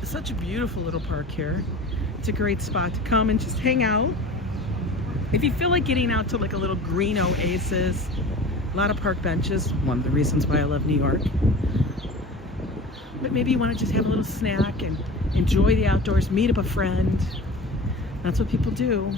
It's such a beautiful little park here. It's a great spot to come and just hang out. If you feel like getting out to like a little green oasis, a lot of park benches, one of the reasons why I love New York. But maybe you want to just have a little snack and enjoy the outdoors, meet up a friend. That's what people do.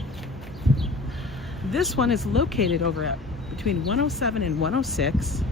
This one is located over at between 107 and 106.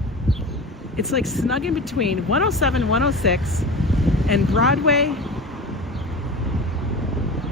It's like snug in between 107 and 106 and Broadway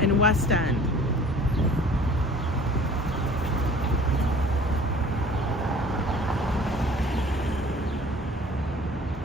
and West End.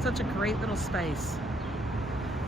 Such a great little space.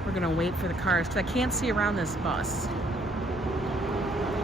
We're gonna wait for the cars because I can't see around this bus.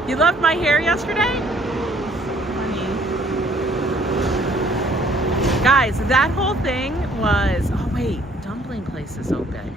You loved my hair yesterday? Honey. Guys, that whole thing was, oh wait, dumpling place is open.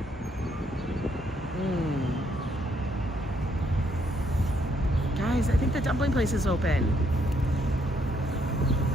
Guys, I think the dumpling place is open.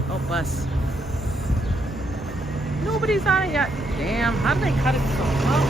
Oh, bus. Nobody's on it yet. Damn, how did they cut it so low?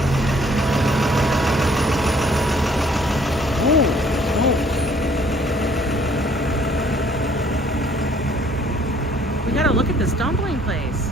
We gotta look at this dumpling place.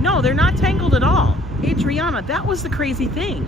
No, they're not tangled at all. Adriana, that was the crazy thing.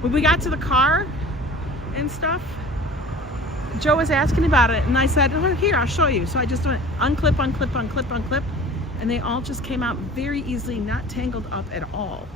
When we got to the car and stuff, Joe was asking about it, and I said, oh, here, I'll show you. So I just went unclip, unclip, unclip, unclip, and they all just came out very easily, not tangled up at all.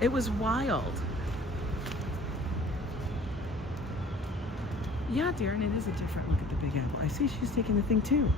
It was wild. Yeah, Darren, it is a different look at the Big Apple. I see she's taking the thing too.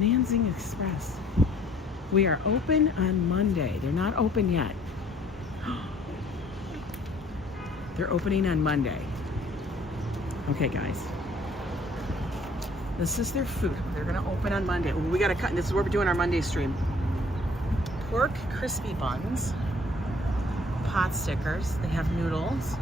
Nanzing Express. We are open on Monday. They're not open yet. They're opening on Monday. Okay, guys. This is their food. They're gonna open on Monday. We gotta cut. This is where we're doing our Monday stream. Pork crispy buns, pot stickers. They have noodles.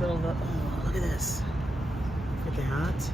Oh, look at this. Look at that.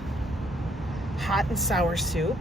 Hot and sour soup.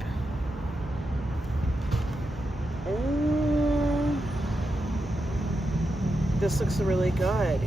Oh, this looks really good.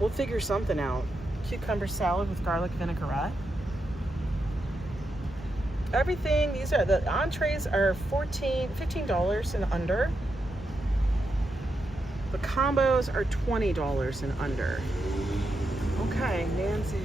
We'll figure something out. Cucumber salad with garlic vinaigrette. Everything, these are, the entrees are $15 and under. The combos are $20 and under. Okay, Nancy.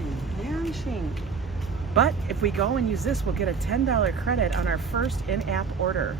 But if we go and use this, we'll get a $10 credit on our first in-app order.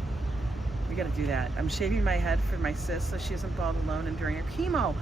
We gotta do that. I'm shaving my head for my sis so she isn't bald alone and during her chemo.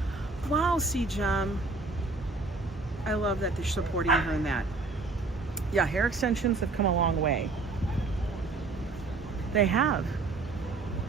Wow, C-Jam. I love that they're supporting her in that. Yeah, hair extensions have come a long way. They have.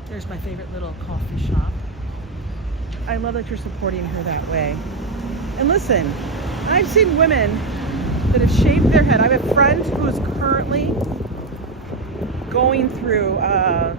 There's my favorite little coffee shop. I love that you're supporting her that way. And listen, I've seen women that have shaved their head. I have a friend who is currently going through a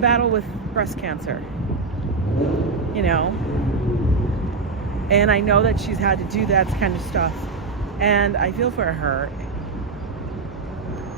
battle with breast cancer. You know? And I know that she's had to do that kind of stuff. And I feel for her.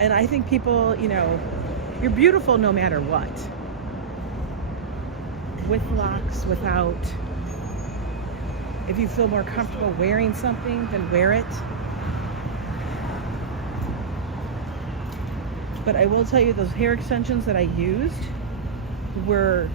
And I think people, you know, you're beautiful no matter what. With locks, without. If you feel more comfortable wearing something, then wear it. But I will tell you, those hair extensions that I used were,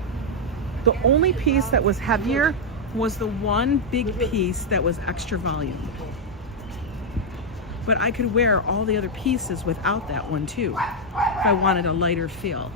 the only piece that was heavier was the one big piece that was extra volume. But I could wear all the other pieces without that one too, if I wanted a lighter feel.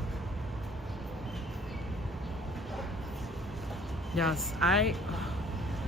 Yes,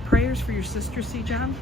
prayers for your sister, C-John.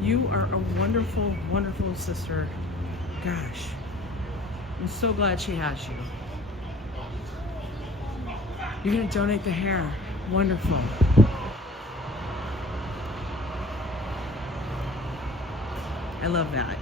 You are a wonderful, wonderful sister. Gosh, I'm so glad she has you. You're gonna donate the hair. Wonderful. I love that.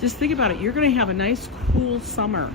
Just think about it. You're gonna have a nice, cool summer.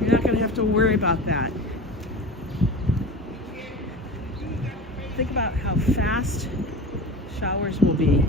You're not gonna have to worry about that. Think about how fast showers will be.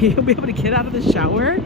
You'll be able to get out of the shower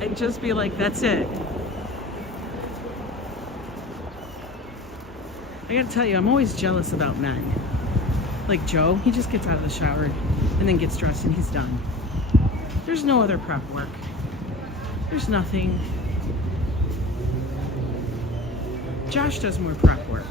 and just be like, that's it. I gotta tell you, I'm always jealous about men. Like Joe, he just gets out of the shower and then gets dressed and he's done. There's no other prep work. There's nothing. Josh does more prep work.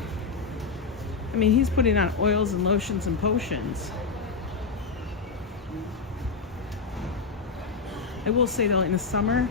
I mean, he's putting on oils and lotions and potions. I will say though, in the summer,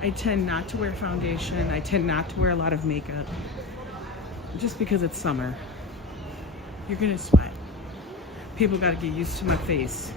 I tend not to wear foundation. I tend not to wear a lot of makeup. Just because it's summer. You're gonna sweat. People gotta get used to my face.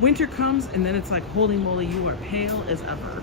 Winter comes and then it's like, holy moly, you are pale as ever.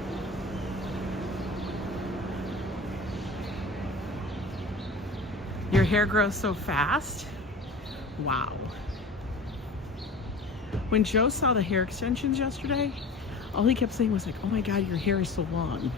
Your hair grows so fast. Wow. When Joe saw the hair extensions yesterday, all he kept saying was like, oh my God, your hair is so long.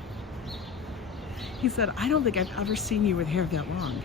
He said, I don't think I've ever seen you with hair that long.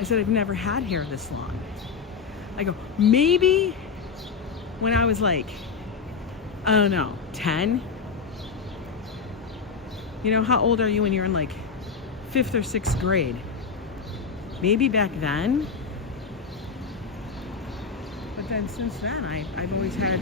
I said, I've never had hair this long. I go, maybe when I was like, I don't know, 10? You know, how old are you when you're in like 5th or 6th grade? Maybe back then. But then since then, I've always had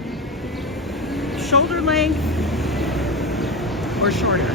shoulder length or shorter.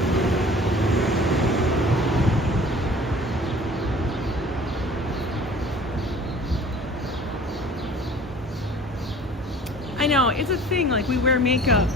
I know, it's a thing, like we wear makeup.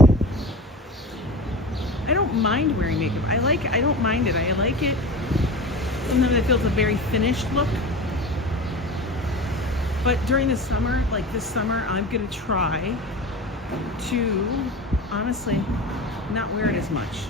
I don't mind wearing makeup. I don't mind it. I like it. Sometimes it feels a very finished look. But during the summer, like this summer, I'm gonna try to, honestly, not wear it as much.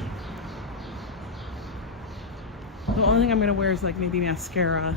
The only thing I'm gonna wear is like maybe mascara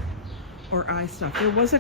or eye stuff. There was a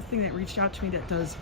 thing that reached out to me that does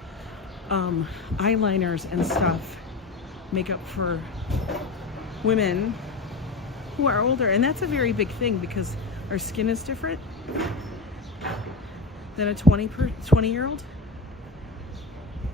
eyeliners and stuff, makeup for women who are older, and that's a very big thing because our skin is different than a 20-year-old.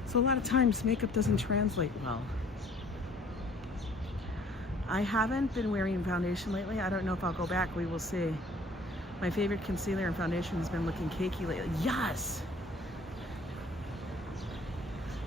So a lot of times makeup doesn't translate well. I haven't been wearing foundation lately. I don't know if I'll go back. We will see. My favorite concealer and foundation has been looking cakey lately. Yes!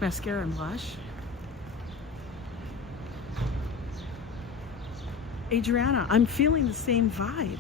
Mascara and blush. Adriana, I'm feeling the same vibe.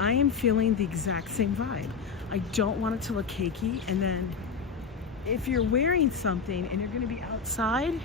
I am feeling the exact same vibe. I don't want it to look cakey, and then if you're wearing something and you're gonna be outside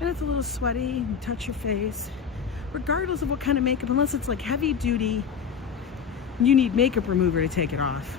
and it's a little sweaty, you touch your face, regardless of what kind of makeup, unless it's like heavy duty, you need makeup remover to take it off.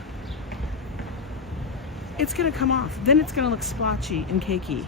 It's gonna come off. Then it's gonna look splotchy and cakey.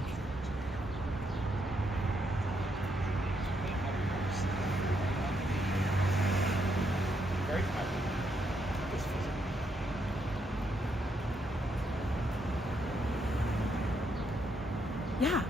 Yeah,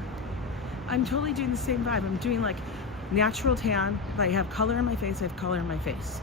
I'm totally doing the same vibe. I'm doing like natural tan. If I have color in my face, I have color in my face.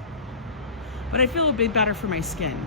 But I feel a bit better for my skin,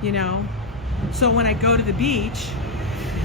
you know? So when I go to the beach,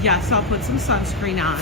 yes, I'll put some sunscreen on,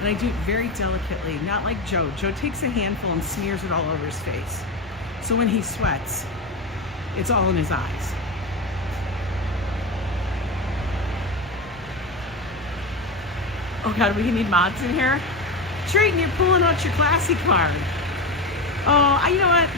and I do it very delicately, not like Joe. Joe takes a handful and smears it all over his face. So when he sweats, it's all in his eyes. Oh God, we need mods in here. Trayton, you're pulling out your classy card. Oh, you know what?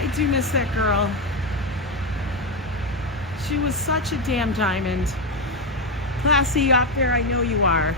I do miss that girl. She was such a damn diamond. Classy up there, I know you are.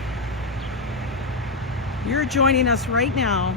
You're joining us right now.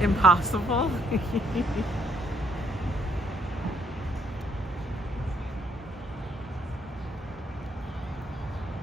Impossible.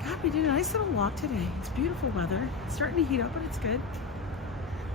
God, we did a nice little walk today. It's beautiful weather. It's starting to heat up, but it's good.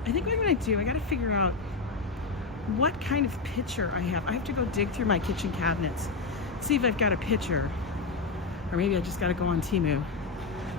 I think what I'm gonna do, I gotta figure out what kind of pitcher I have. I have to go dig through my kitchen cabinets, see if I've got a pitcher, or maybe I just gotta go on Temu,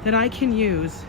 that I can use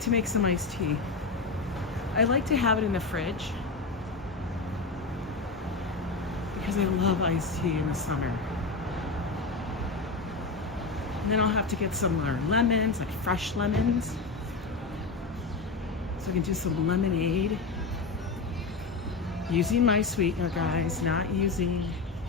to make some iced tea. I like to have it in the fridge because I love iced tea in the summer. And then I'll have to get some lemons, like fresh lemons. So I can do some lemonade. Using my sweetener, guys, not using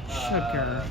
sugar.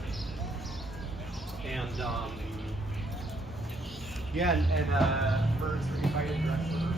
First we invited dress rehearsal.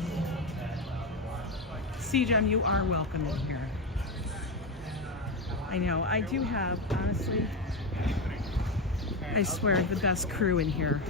CJM, you are welcome in here. I know, I do have, honestly, I swear, the best crew in here.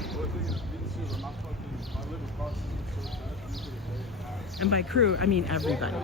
And by crew, I mean everybody.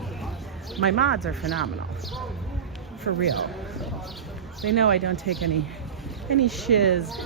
My mods are phenomenal, for real. They know I don't take any shiz.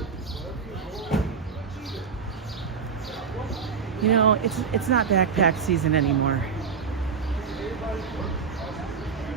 You know, it's not backpack season anymore.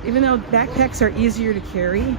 Even though backpacks are easier to carry,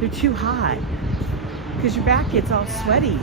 they're too hot because your back gets all sweaty.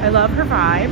I love her vibe.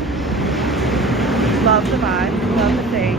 Love the vibe. Love the thing.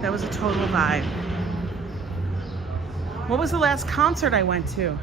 That was a total vibe. What was the last concert I went to?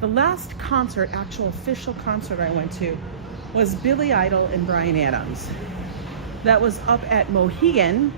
The last concert, actual official concert I went to, was Billy Idol and Bryan Adams. That was up at Mohegan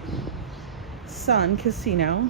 Sun Casino.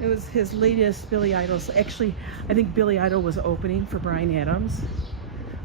It was his latest Billy Idol. Actually, I think Billy Idol was opening for Bryan Adams.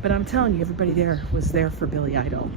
But I'm telling you, everybody there was there for Billy Idol,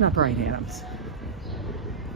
not Bryan Adams.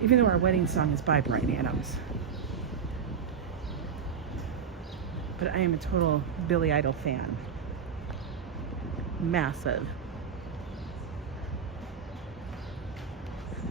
Even though our wedding song is by Bryan Adams. But I am a total Billy Idol fan. Massive.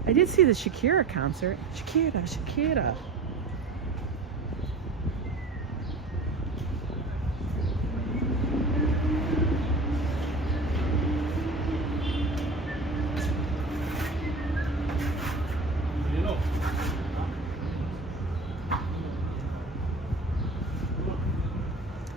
I did see the Shakira concert. Shakira.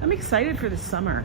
I'm excited for the summer.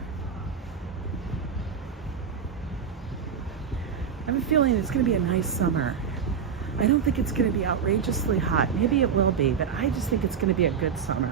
I have a feeling it's going to be a nice summer. I don't think it's going to be outrageously hot. Maybe it will be, but I just think it's going to be a good summer.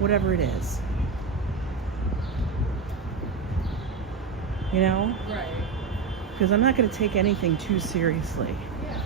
Whatever it is. You know? Right. Because I'm not going to take anything too seriously. Yeah.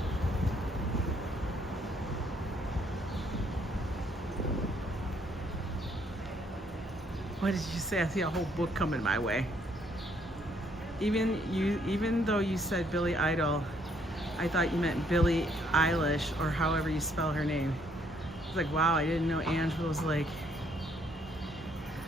What did you say? I see a whole book coming my way. Even though you said Billy Idol, I thought you meant Billie Eilish, or however you spell her name. It's like, wow, I didn't know Angela was like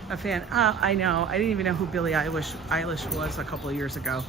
a fan. I know. I didn't even know who Billie Eilish was a couple of years ago.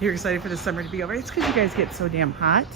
You're excited for the summer to be over. It's because you guys get so damn hot,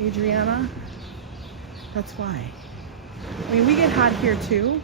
Adriana. That's why. I mean, we get hot here too,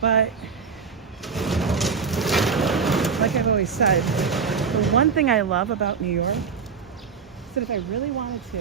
but like I've always said, the one thing I love about New York Said if I really wanted to,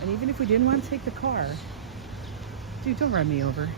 and even if we didn't want to take the car, dude, don't run me over.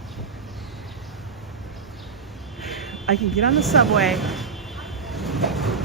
I can get on the subway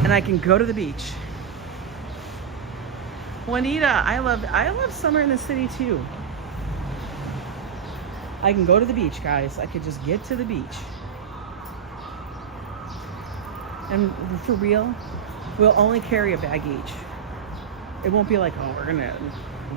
and I can go to the beach. Juanita, I love summer in the city too. I can go to the beach, guys. I could just get to the beach. And for real, we'll only carry a bag each. It won't be like, oh,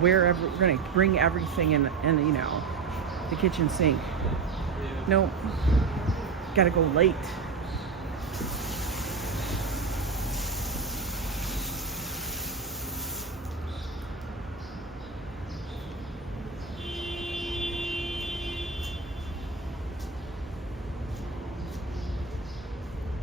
we're gonna bring everything in you know, the kitchen sink. Nope. Gotta go late.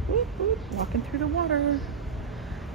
Whoop, whoop, walking through the water.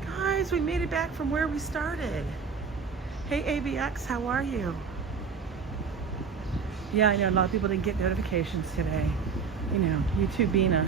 Guys, we made it back from where we started. Hey ABX, how are you? Yeah, I know a lot of people didn't get notifications today. You know, YouTube being a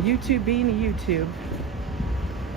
YouTube.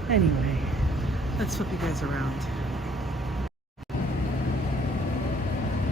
Anyway, let's flip you guys around.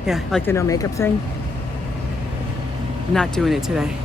Yeah, like the no makeup thing. I'm not doing it today.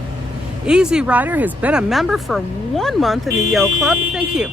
Easy Rider has been a member for 1 month in the Yo Club. Thank you.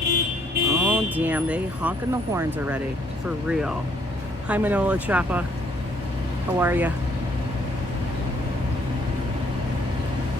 Oh, damn, they honking the horns already. For real. Hi, Manola Chapa. How are you?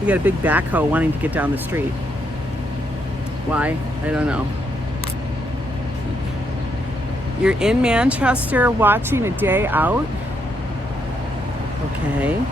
We got a big backhoe wanting to get down the street. Why? I don't know. You're in Manchester watching A Day Out? Okay.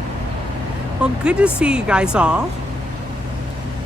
Well, good to see you guys all.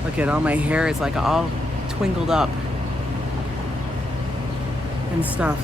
Look at all my hair is like all twinkled up and stuff.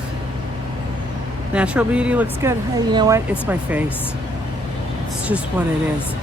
Natural beauty looks good. Hey, you know what? It's my face. It's just what it is.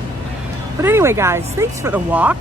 But anyway, guys, thanks for the walk.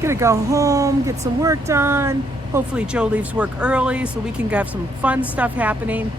Gonna go home, get some work done. Hopefully Joe leaves work early so we can have some fun stuff happening.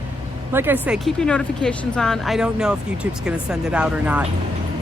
Like I say, keep your notifications on. I don't know if YouTube's gonna send it out or not.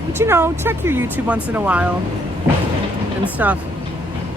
But you know, check your YouTube once in a while and stuff.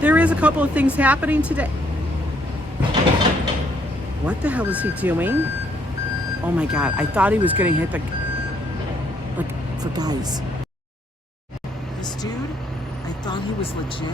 There is a couple of things happening today. What the hell is he doing? Oh my God, I thought he was gonna hit the, like, for guys. This dude, I thought he was legit,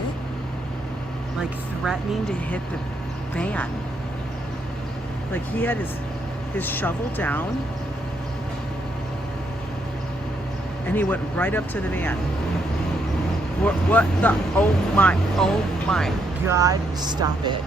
like threatening to hit the van. Like he had his shovel down and he went right up to the van. What the, oh my God, stop it.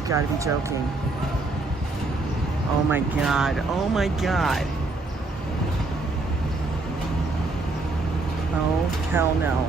You gotta be joking. Oh my God, oh my God. Oh, hell no.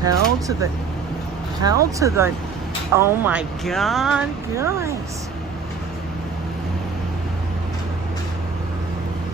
Hell to the, oh my God, guys.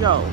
Yo,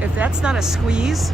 if that's not a squeeze.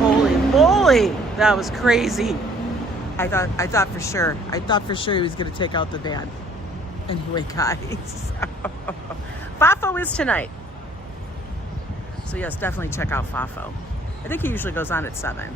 Holy moly, that was crazy. I thought for sure he was gonna take out the van. Anyway, guys, FAFO is tonight. So yes, definitely check out FAFO. I think he usually goes on at 7.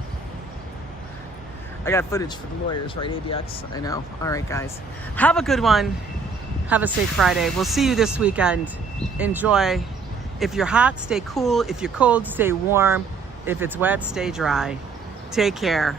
I got footage for the lawyers, right, ABX? I know. All right, guys. Have a good one. Have a safe Friday. We'll see you this weekend. Enjoy. If you're hot, stay cool. If you're cold, stay warm. If it's wet, stay dry. Take care.